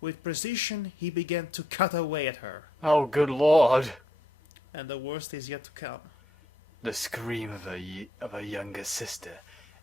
With precision, he began to cut away at her. Oh, good lord! And the worst is yet to come. The scream of her younger sister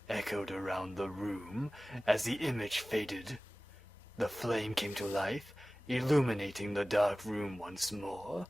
echoed around the room as the image faded. The flame came to life, illuminating the dark room once more.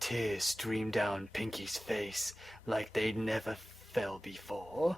Tears streamed down Pinkie's face like they'd never fell before.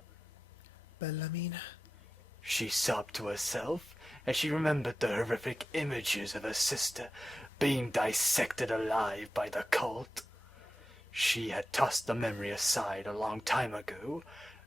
Bellamina. She sobbed to herself as she remembered the horrific images of her sister being dissected alive by the cult. She had tossed the memory aside a long time ago,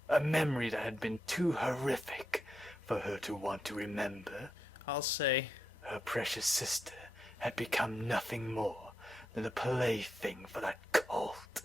a memory that had been too horrific for her to want to remember. I'll say. Her precious sister had become nothing more than a plaything for that cult.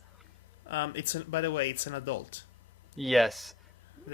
By the way, it's an adult. Yes.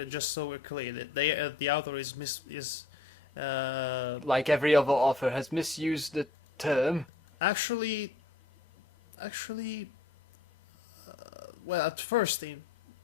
Just so we're clear, the author is Like every other author has misused the term. Actually, well, at first, in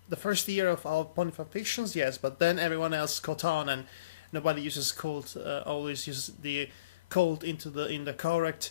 the first year of our Ponyville fictions, yes, but then everyone else caught on, and nobody uses cult. Always uses the cult in the correct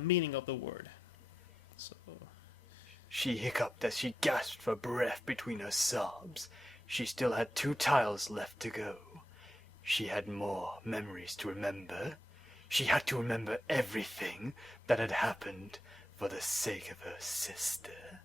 meaning of the word. So she hiccuped as she gasped for breath between her sobs. She still had 2 tiles left to go. She had more memories to remember. She had to remember everything that had happened for the sake of her sister.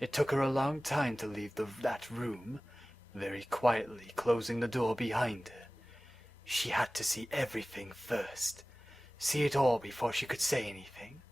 It took her a long time to leave that room, very quietly closing the door behind her. She had to see everything first, see it all before she could say anything.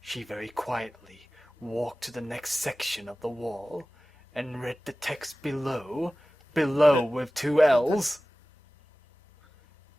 She very quietly walked to the next section of the wall and read the text below with 2 L's.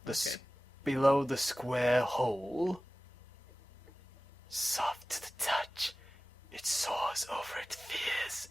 Okay. Below the square hole. Soft to the touch, it soars over its fears.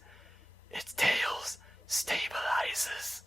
Its tails stabilizes.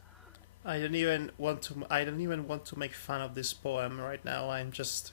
I don't even want to make fun of this poem right now. I'm just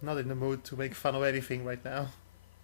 not in the mood to make fun of anything right now.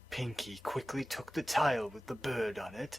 Pinkie quickly took the tile with the bird on it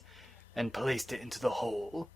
and placed it into the hole.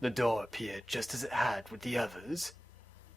The door appeared just as it had with the others.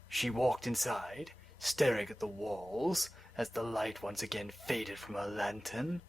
She walked inside, staring at the walls as the light once again faded from her lantern.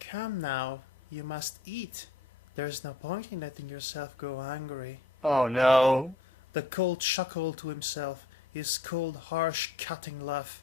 Come now, you must eat. There's no point in letting yourself go hungry. Oh no! The colt chuckled to himself. his cold, harsh, cutting laugh.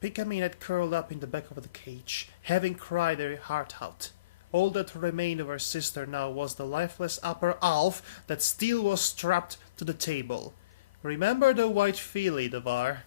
Pinkie had curled up in the back of the cage, having cried her heart out. All that remained of her sister now was the lifeless upper half that still was strapped to the table. Remember the white filly, Devar?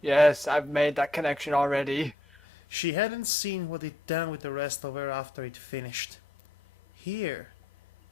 Yes, I've made that connection already. She hadn't seen what it done with the rest of her after it finished. Here,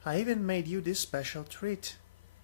I even made you this special treat,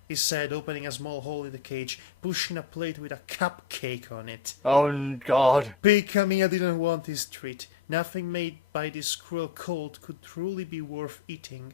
he said, opening a small hole in the cage, pushing a plate with a cupcake on it. Oh, God. Pinkie didn't want this treat. Nothing made by this cruel cold could truly be worth eating.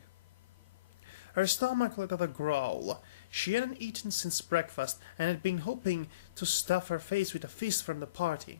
Her stomach let out a growl. She hadn't eaten since breakfast and had been hoping to stuff her face with a feast from the party.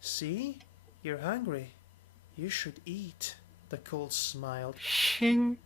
See? You're hungry. You should eat, the cold smiled. Shing.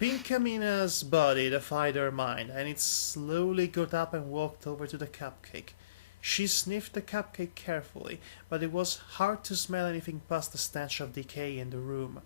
Pinkie's body defied her mind, and it slowly got up and walked over to the cupcake. She sniffed the cupcake carefully, but it was hard to smell anything past the stench of decay in the room.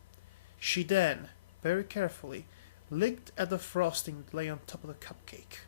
She then, very carefully, licked at the frosting that lay on top of the cupcake.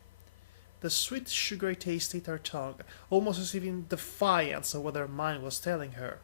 The sweet, sugary taste hit her tongue, almost as if in defiance of what her mind was telling her.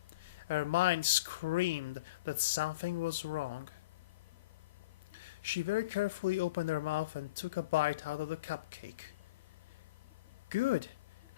Her mind screamed that something was wrong. She very carefully opened her mouth and took a bite out of the cupcake. Good.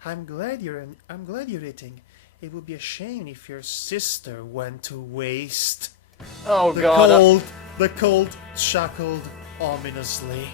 I'm glad you're eating. It would be a shame if your sister went to waste. Oh, God. The cold chuckled ominously.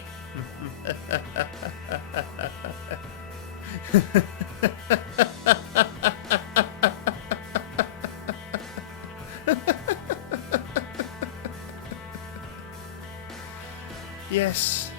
Yes,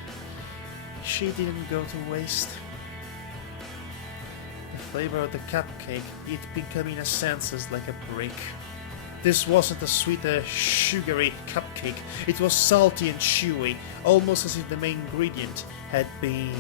she didn't go to waste. The flavor of the cupcake hit Pinkie senses like a brick. This wasn't a sweet, sugary cupcake. It was salty and chewy, almost as if the main ingredient had been...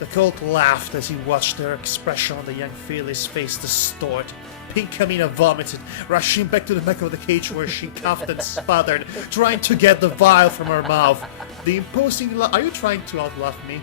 The colt laughed as he watched her expression on the young filly's face distort. Pinkie vomited, rushing back to the back of the cage where she coughed and sputtered, trying to get the vial from her mouth. The imposing laugh... Are you trying to outlaugh me?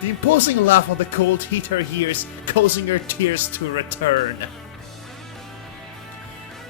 The imposing laugh of the colt hit her ears, causing her tears to return.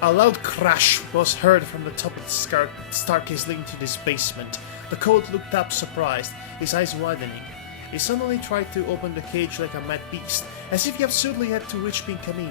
A loud crash was heard from the top of the staircase leading to this basement. The colt looked up surprised, his eyes widening. He suddenly tried to open the cage like a mad beast, as if he absolutely had to reach Pinkie.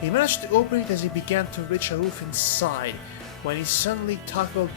He managed to open it as he began to reach a roof inside, when he was suddenly tackled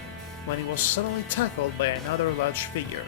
by another large figure.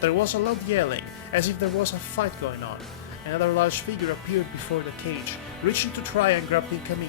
There was a loud yelling, as if there was a fight going on. Another large figure appeared before the cage, reaching to try and grab Pinkie.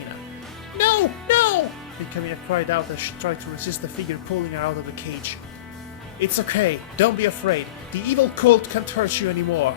No! No! Pinkie cried out as she tried to resist the figure pulling her out of the cage. It's okay, don't be afraid. The evil colt can't hurt you anymore.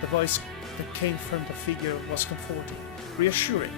The voice that came from the figure was comforting, reassuring.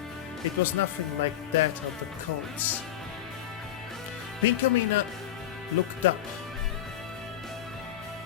It was nothing like that of the colt's. Pinkie looked up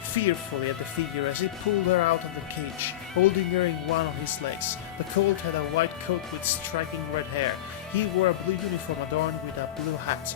fearfully at the figure as he pulled her out of the cage, holding her in one of his legs. The colt had a white coat with striking red hair. He wore a blue uniform adorned with a blue hat.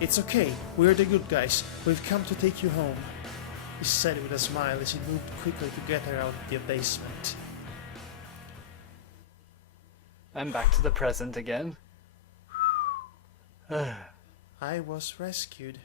It's okay, we're the good guys. We've come to take you home, he said with a smile as he moved quickly to get her out of the basement. I'm back to the present again. I was rescued.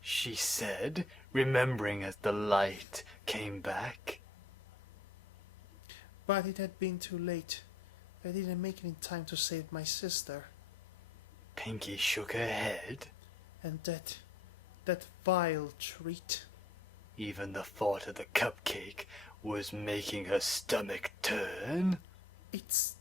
She said, remembering as the light came back. But it had been too late. I didn't make it in time to save my sister. Pinkie shook her head. And that vile treat. Even the thought of the cupcake was making her stomach turn. It's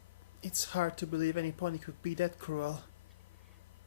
hard to believe any pony could be that cruel.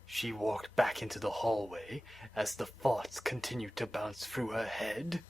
She walked back into the hallway as the thoughts continued to bounce through her head.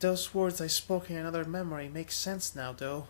Those words I spoke in another memory make sense now, though.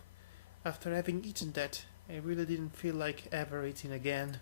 After having eaten that, I really didn't feel like ever eating again.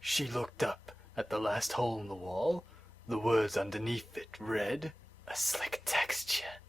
She looked up at the last hole in the wall. The words underneath it read, "A slick texture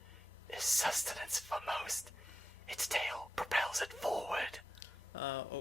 is sustenance for most. Its tail propels it forward."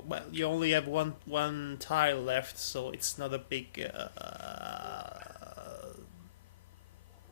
Well, you only have one tile left, so it's not a big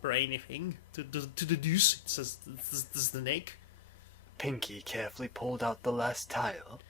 brainy thing to deduce. It's the snake. Pinkie carefully pulled out the last tile,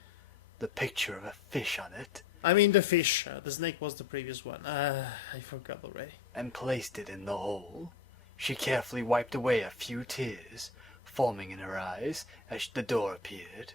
the picture of a fish on it, I mean the fish. The snake was the previous one. I forgot already. and placed it in the hole. She carefully wiped away a few tears, forming in her eyes as the door appeared.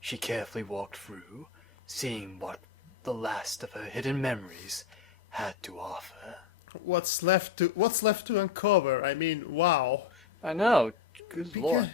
She carefully walked through, seeing what the last of her hidden memories had to offer. What's left to uncover? I mean, wow. I know. Good lord.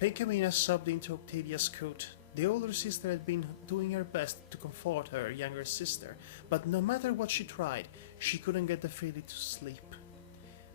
Pinkamena sobbed into Octavia's coat. The older sister had been doing her best to comfort her younger sister, but no matter what she tried, she couldn't get the filly to sleep.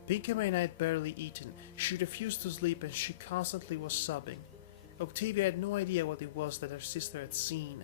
Pinkamena had barely eaten. She refused to sleep and she constantly was sobbing. Octavia had no idea what it was that her sister had seen.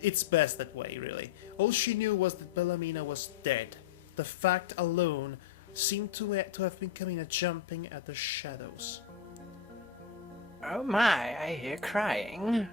It's best that way, really. All she knew was that Bellamina was dead. The fact alone seemed to have Pinkamena jumping at the shadows. Oh my, I hear crying.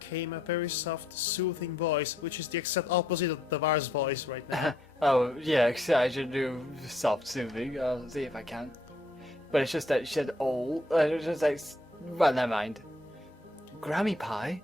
Came a very soft, soothing voice, which is the exact opposite of Davar's voice right now. Oh, yeah, I should do soft soothing. I'll see if I can. But it's just that she said old. It's just like, well, never mind. Grammy Pie?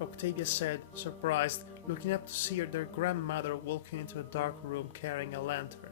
Octavia said, surprised, looking up to see their grandmother walking into a dark room carrying a lantern.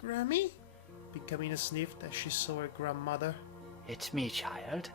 Grammy? Pinkamena sniffed as she saw her grandmother. It's me, child.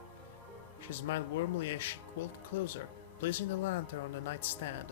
She smiled warmly as she walked closer, placing the lantern on the nightstand,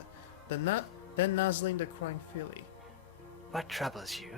then nuzzling the crying filly. What troubles you?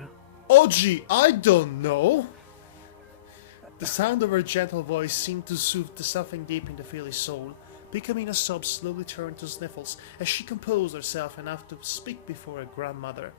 Oh gee, I don't know! The sound of her gentle voice seemed to soothe the suffering deep in the filly's soul. Pinkamena's sobs slowly turned to sniffles as she composed herself enough to speak before her grandmother.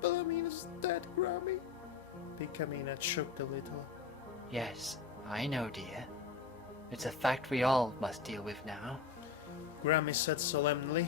Bellamina's dead, Grammy. Pinkamena choked a little. Yes, I know, dear. It's a fact we all must deal with now. Grammy said solemnly.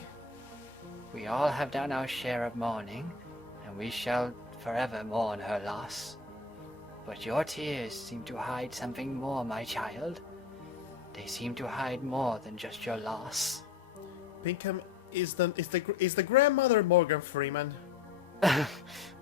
We all have done our share of mourning, and we shall forever mourn her loss. But your tears seem to hide something more, my child. They seem to hide more than just your loss. Pinkham is the grandmother Morgan Freeman.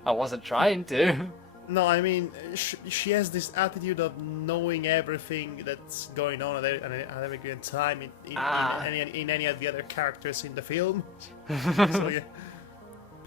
I wasn't trying to. No, I mean she has this attitude of knowing everything that's going on at every given time in any of the other characters in the film. So yeah,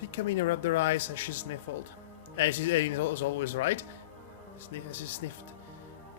Pinkamena rubbed her eyes and she sniffled. And she was always right. As she sniffed,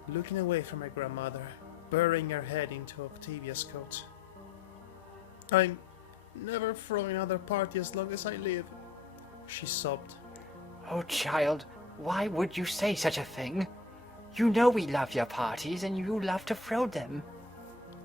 looking away from her grandmother, burying her head into Octavia's coat. I'm never throwing another party as long as I live, she sobbed. Oh, child, why would you say such a thing? You know we love your parties and you love to throw them.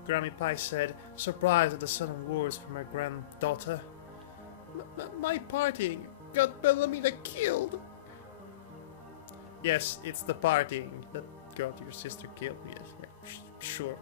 Grammy Pie said, surprised at the sudden words from her granddaughter. My partying got Bellamina killed. Yes, it's the partying that got your sister killed. Yes, yeah, sure.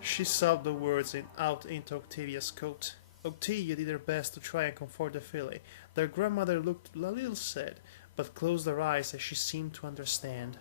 She sobbed the words out into Octavia's coat. Octavia did her best to try and comfort the filly. Their grandmother looked a little sad, but closed her eyes as she seemed to understand.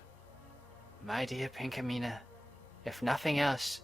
My dear Pinkamena, if nothing else,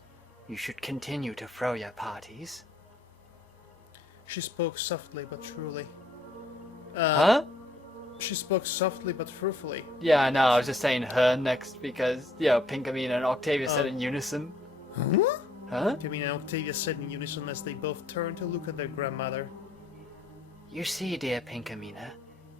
you should continue to throw your parties. She spoke softly but truly. Huh? She spoke softly but fruitfully. Yeah, no, I was just saying her next because, Pinkamena and Octavia said in unison. Huh? Huh? Pinkamena and Octavia said in unison as they both turned to look at their grandmother. You see, dear Pinkamena,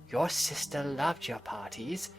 your sister loved your parties.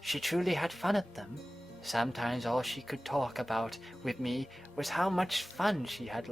She truly had fun at them. Sometimes all she could talk about with me was how much fun she had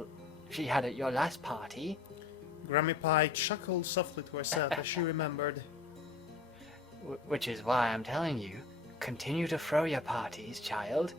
at your last party. Grammy Pie chuckled softly to herself as she remembered. Which is why I'm telling you, continue to throw your parties, child,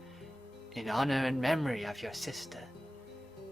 in honor and memory of your sister.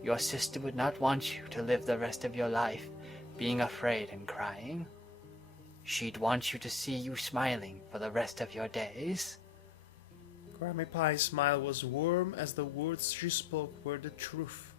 Your sister would not want you to live the rest of your life being afraid and crying. She'd want you to see you smiling for the rest of your days. Grammy Pie's smile was warm as the words she spoke were the truth.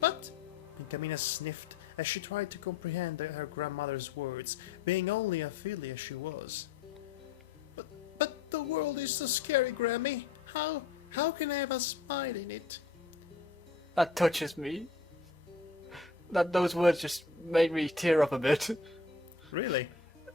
But Pinkamena sniffed as she tried to comprehend her grandmother's words, being only a filly as she was. But the world is so scary, Grammy. How can I have a smile in it? That touches me. Those words just made me tear up a bit. Really?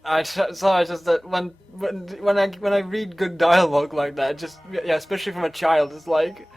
Sorry, just that when I read good dialogue like that, just yeah, especially from a child, it's like,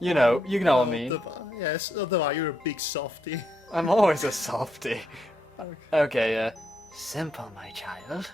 you know what I mean. Yes, Devar, you're a big softie. I'm always a softie. Okay, Simple, my child.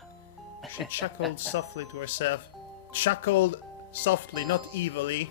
She chuckled softly to herself. Chuckled softly, not evilly.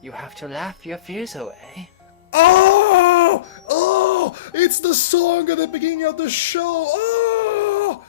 You have to laugh your fears away. Oh! Oh! It's the song at the beginning of the show! Oh!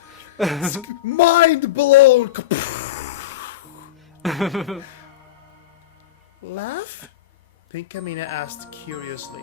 Mind blown! Laugh? Pinkamina asked curiously.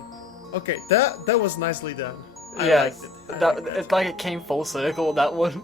Okay, that was nicely done. I yes, liked it. it's like it came full circle, that one.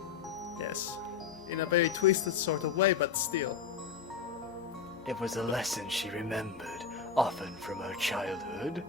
Yes. In a very twisted sort of way, but still. It was a lesson she remembered often from her childhood.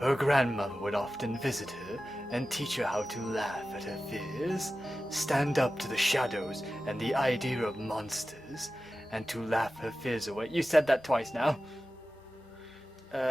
Her grandmother would often visit her and teach her how to laugh at her fears, stand up to the shadows and the idea of monsters, and to laugh her fears away. You said that twice now.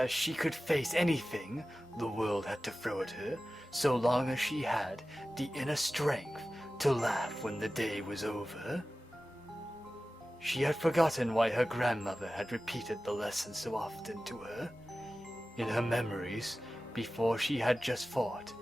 She could face anything the world had to throw at her, so long as she had the inner strength to laugh when the day was over. She had forgotten why her grandmother had repeated the lesson so often to her. In her memories, before she had just fought,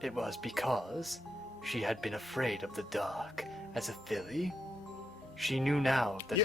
it was because she had been afraid of the dark as a filly. She knew now that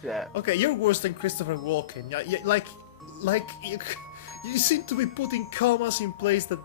Yeah. Okay, you're worse than Christopher Walken. Like you seem to be putting commas in place that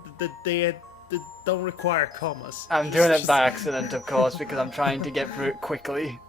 don't require commas. I'm doing it by accident, of course, because I'm trying to get through it quickly,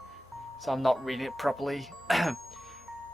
so I'm not reading it properly.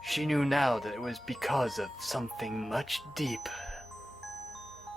she knew now that it was because of something much deeper.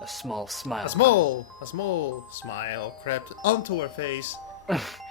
A small smile. A small smile crept onto her face.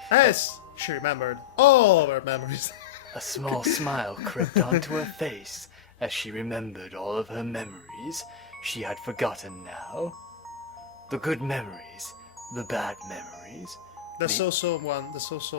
As she remembered all of her memories. A small smile crept onto her face as she remembered all of her memories she had forgotten now. The good memories, the bad memories, The so-so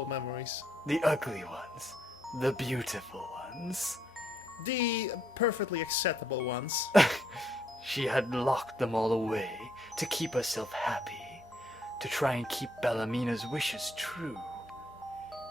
memories. the ugly ones, the beautiful ones. The perfectly acceptable ones. She had locked them all away to keep herself happy, to try and keep Bellamina's wishes true.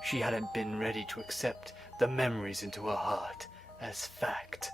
She hadn't been ready to accept the memories into her heart as fact.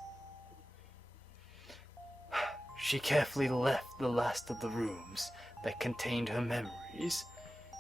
She carefully left the last of the rooms that contained her memories.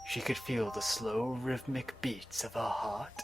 She could feel the slow, rhythmic beats of her heart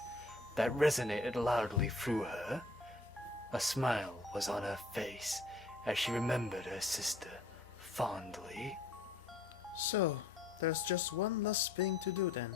that resonated loudly through her. A smile was on her face as she remembered her sister fondly. So, there's just one last thing to do then.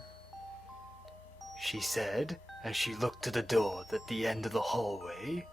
She said as she looked to the door at the end of the hallway.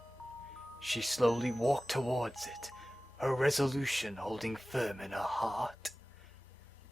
She slowly walked towards it, her resolution holding firm in her heart.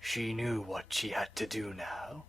She knew what she had to do now.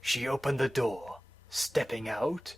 She opened the door, stepping out.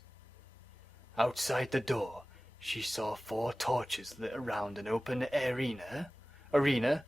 Outside the door, she saw 4 torches lit around an open arena.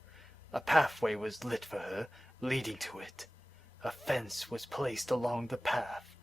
A pathway was lit for her, leading to it. A fence was placed along the path,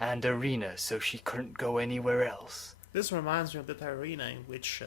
and arena so she couldn't go anywhere else. This reminds me of that arena in which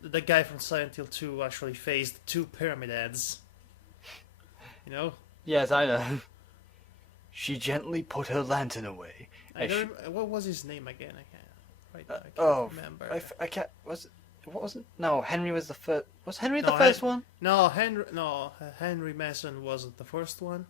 the guy from Silent Hill 2 actually faced 2 pyramid heads. You know? Yes, I know. She gently put her lantern away. What was his name again? I can't remember. I can't. No, Henry was the first. Was Henry the No, first one? No, Henry Mason wasn't the first one.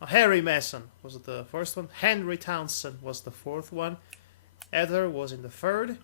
No, Harry Mason was the first one. Henry Townsend was the 4th one. Heather was in the 3rd.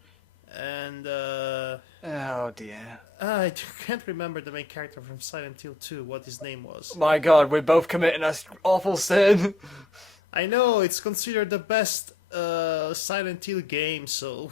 And Oh dear. I can't remember the main character from Silent Hill 2, what his name was. My God, we're both committing a awful sin. I know, it's considered the best Silent Hill game, so...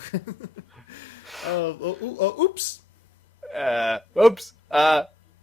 oops. Oops.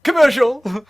Commercial.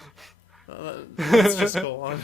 Let's just go on.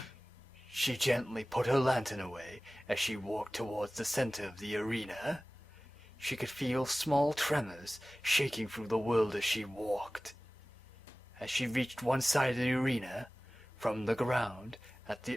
She gently put her lantern away as she walked towards the center of the arena. She could feel small tremors shaking through the world as she walked. As she reached one side of the arena, from the ground,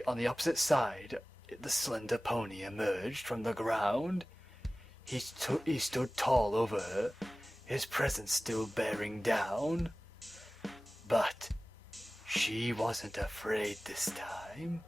on the opposite side, the slender pony emerged from the ground. He stood tall over her, his presence still bearing down. But she wasn't afraid this time.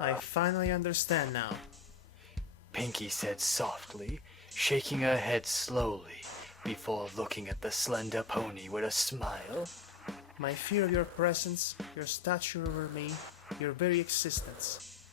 I finally understand now. Pinkie said softly, shaking her head slowly before looking at the slender pony with a smile. My fear of your presence, your stature over me, your very existence.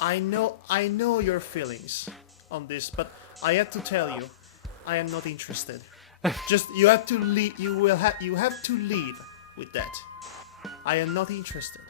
I know your feelings on this, but I had to tell you, I am not interested. Just you have to leave. You have to leave with that. I am not interested.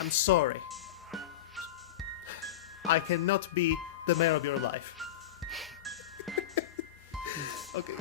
I'm sorry. I cannot be the mayor of your life. Okay,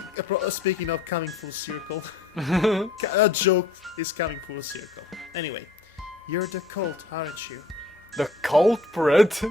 speaking of coming full circle, a joke is coming full circle. Anyway, you're the cult, aren't you? The culprit?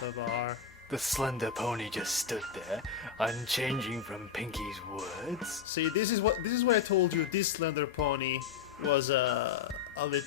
The bar. The slender pony just stood there, unchanging from Pinkie's words. See, this is what I told you. This slender pony was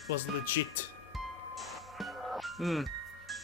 was legit.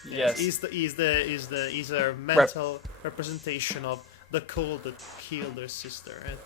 Yes. He's a mental representation of the cult that killed their sister and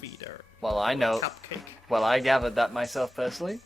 feed her Well, I know. cupcake. Well, I gathered that myself personally.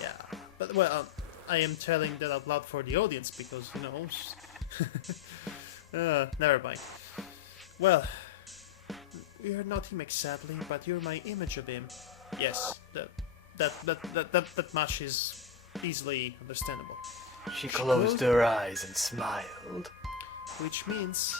Yeah, but I am telling that out loud for the audience because never mind. Well, you're not him exactly, but you're my image of him. Yes, that much is easily understandable. She closed her eyes and smiled. Which means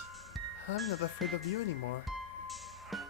I'm not afraid of you anymore.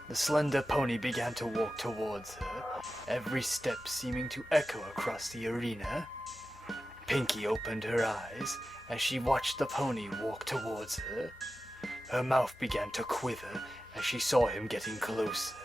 The slender pony began to walk towards her, every step seeming to echo across the arena. Pinkie opened her eyes as she watched the pony walk towards her. Her mouth began to quiver as she saw him getting closer.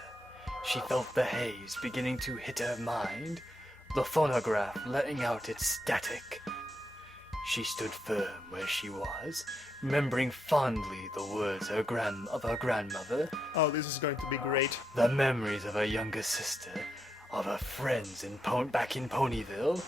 She felt the haze beginning to hit her mind, the phonograph letting out its static. She stood firm where she was, remembering fondly the words of her grandmother, Oh, this is going to be great. the memories of her younger sister, of her friends back in Ponyville,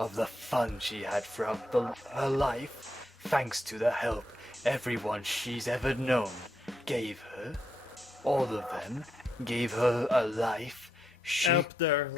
of the fun she had throughout her life, thanks to the help everyone she's ever known gave her. All of them gave her a life Help her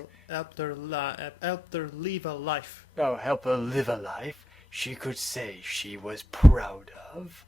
live a life. help her live a life she could say she was proud of.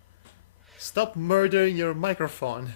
Stop murdering your microphone.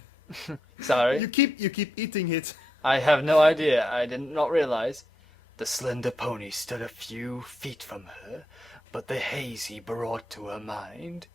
Sorry. You keep eating it. I have no idea. I did not realize. The slender pony stood a few feet from her, but the haze he brought to her mind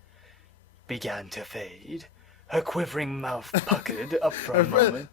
began to fade. Her quivering mouth puckered up for a moment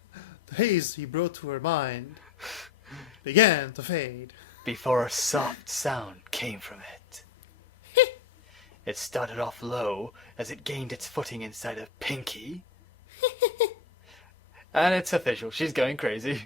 The haze he brought to her mind began to fade. before a soft sound came from it. It started off low as it gained its footing inside of Pinkie. And it's official. She's going crazy.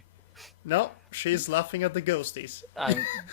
No, she's laughing at the ghosties.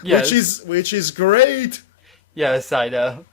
Yes. Which is great. Yes, I know.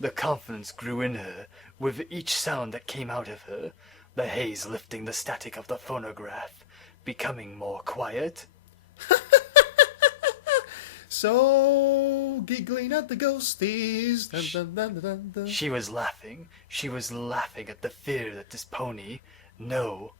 The confidence grew in her with each sound that came out of her, the haze lifting the static of the phonograph, becoming more quiet. So giggling at the ghosties. Dun, dun, dun, dun, dun, dun. She was laughing. She was laughing at the fear that this pony, no,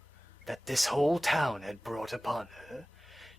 that this whole town had brought upon her,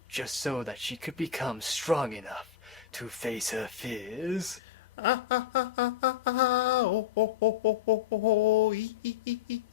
just so that she could become strong enough to face her fears. Oh, oh, oh, oh, oh, oh,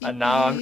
And now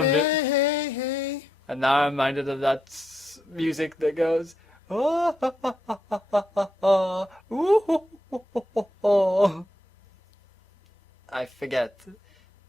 hey. I'm reminded of that music that goes. I forget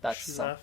that She song. laughed.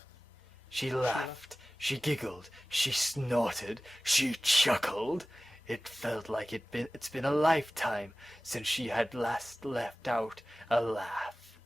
She laughed, she giggled, she snorted, she chuckled. It felt like it's been a lifetime since she had last let out a laugh.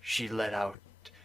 She let out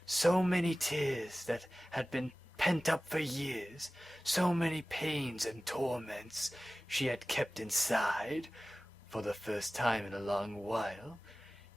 so many tears that had been pent up for years, so many pains and torments she had kept inside. For the first time in a long while,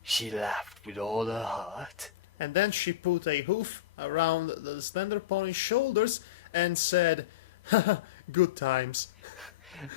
she laughed with all her heart. And then she put a hoof around the slender pony's shoulders and said, good times.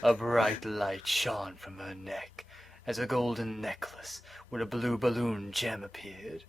A bright light shone from her neck as a golden necklace with a blue balloon gem appeared.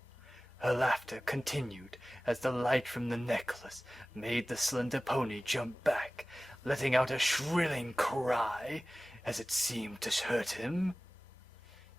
Her laughter continued as the light from the necklace made the slender pony jump back, letting out a shrilling cry as it seemed to hurt him.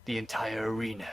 The entire arena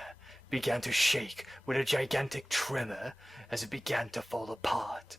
began to shake with a gigantic tremor as it began to fall apart.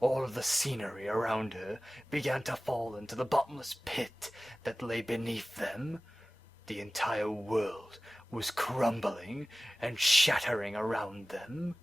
All of the scenery around her began to fall into the bottomless pit that lay beneath them. The entire world was crumbling and shattering around them.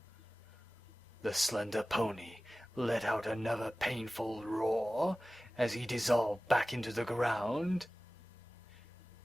The slender pony let out another painful roar as he dissolved back into the ground,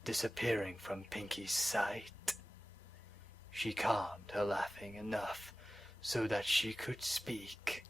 disappearing from Pinkie's sight. She calmed her laughing enough so that she could speak.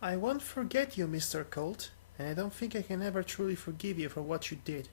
I won't forget you, Mr. Colt, and I don't think I can ever truly forgive you for what you did,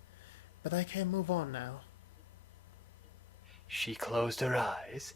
but I can move on now. She closed her eyes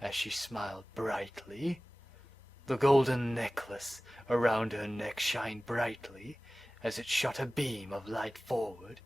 as she smiled brightly. The golden necklace around her neck shined brightly as it shot a beam of light forward,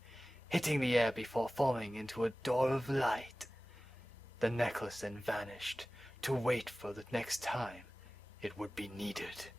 hitting the air before falling into a door of light. The necklace then vanished to wait for the next time it would be needed.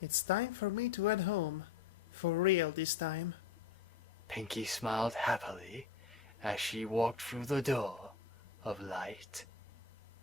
It's time for me to head home. For real this time. Pinkie smiled happily as she walked through the door of light,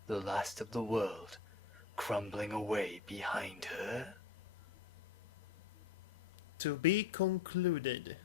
the last of the world crumbling away behind her. To be concluded.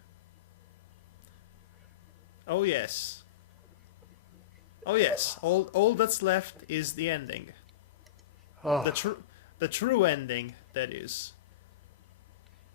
Oh yes. Oh yes. All that's left is the ending. Oh, The true ending, that is.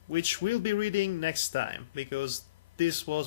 Which we'll be reading next time, because this was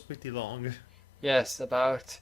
pretty long. Yes, about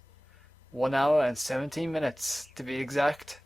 1 hour and 17 minutes to be exact.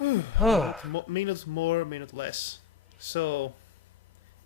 Minute more, minute less. So,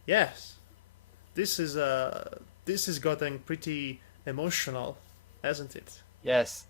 yes, this is gotten pretty emotional, hasn't it? Yes,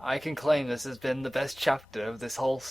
I can claim this has been the best chapter of this whole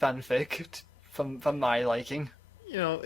fanfic from my liking. You know,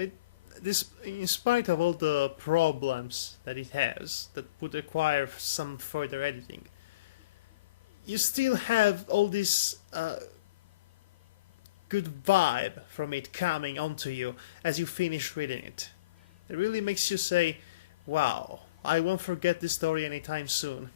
this, in spite of all the problems that it has that would require some further editing, you still have all this good vibe from it coming onto you as you finish reading it. It really makes you say, wow, I won't forget this story anytime soon.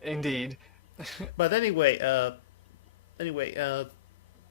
Indeed. But anyway,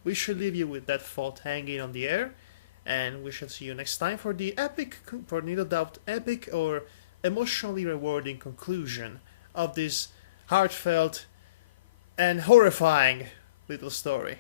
we should leave you with that thought hanging on the air, and we shall see you next time for the epic, for no doubt epic or emotionally rewarding conclusion of this heartfelt and horrifying little story.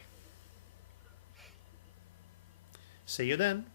See you then.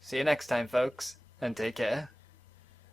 See you next time, folks, and take care.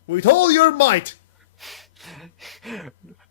With all your might!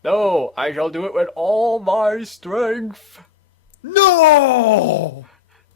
No, I shall do it with all my strength. No!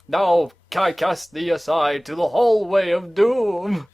Now I cast thee aside to the hallway of doom.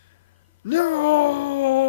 No!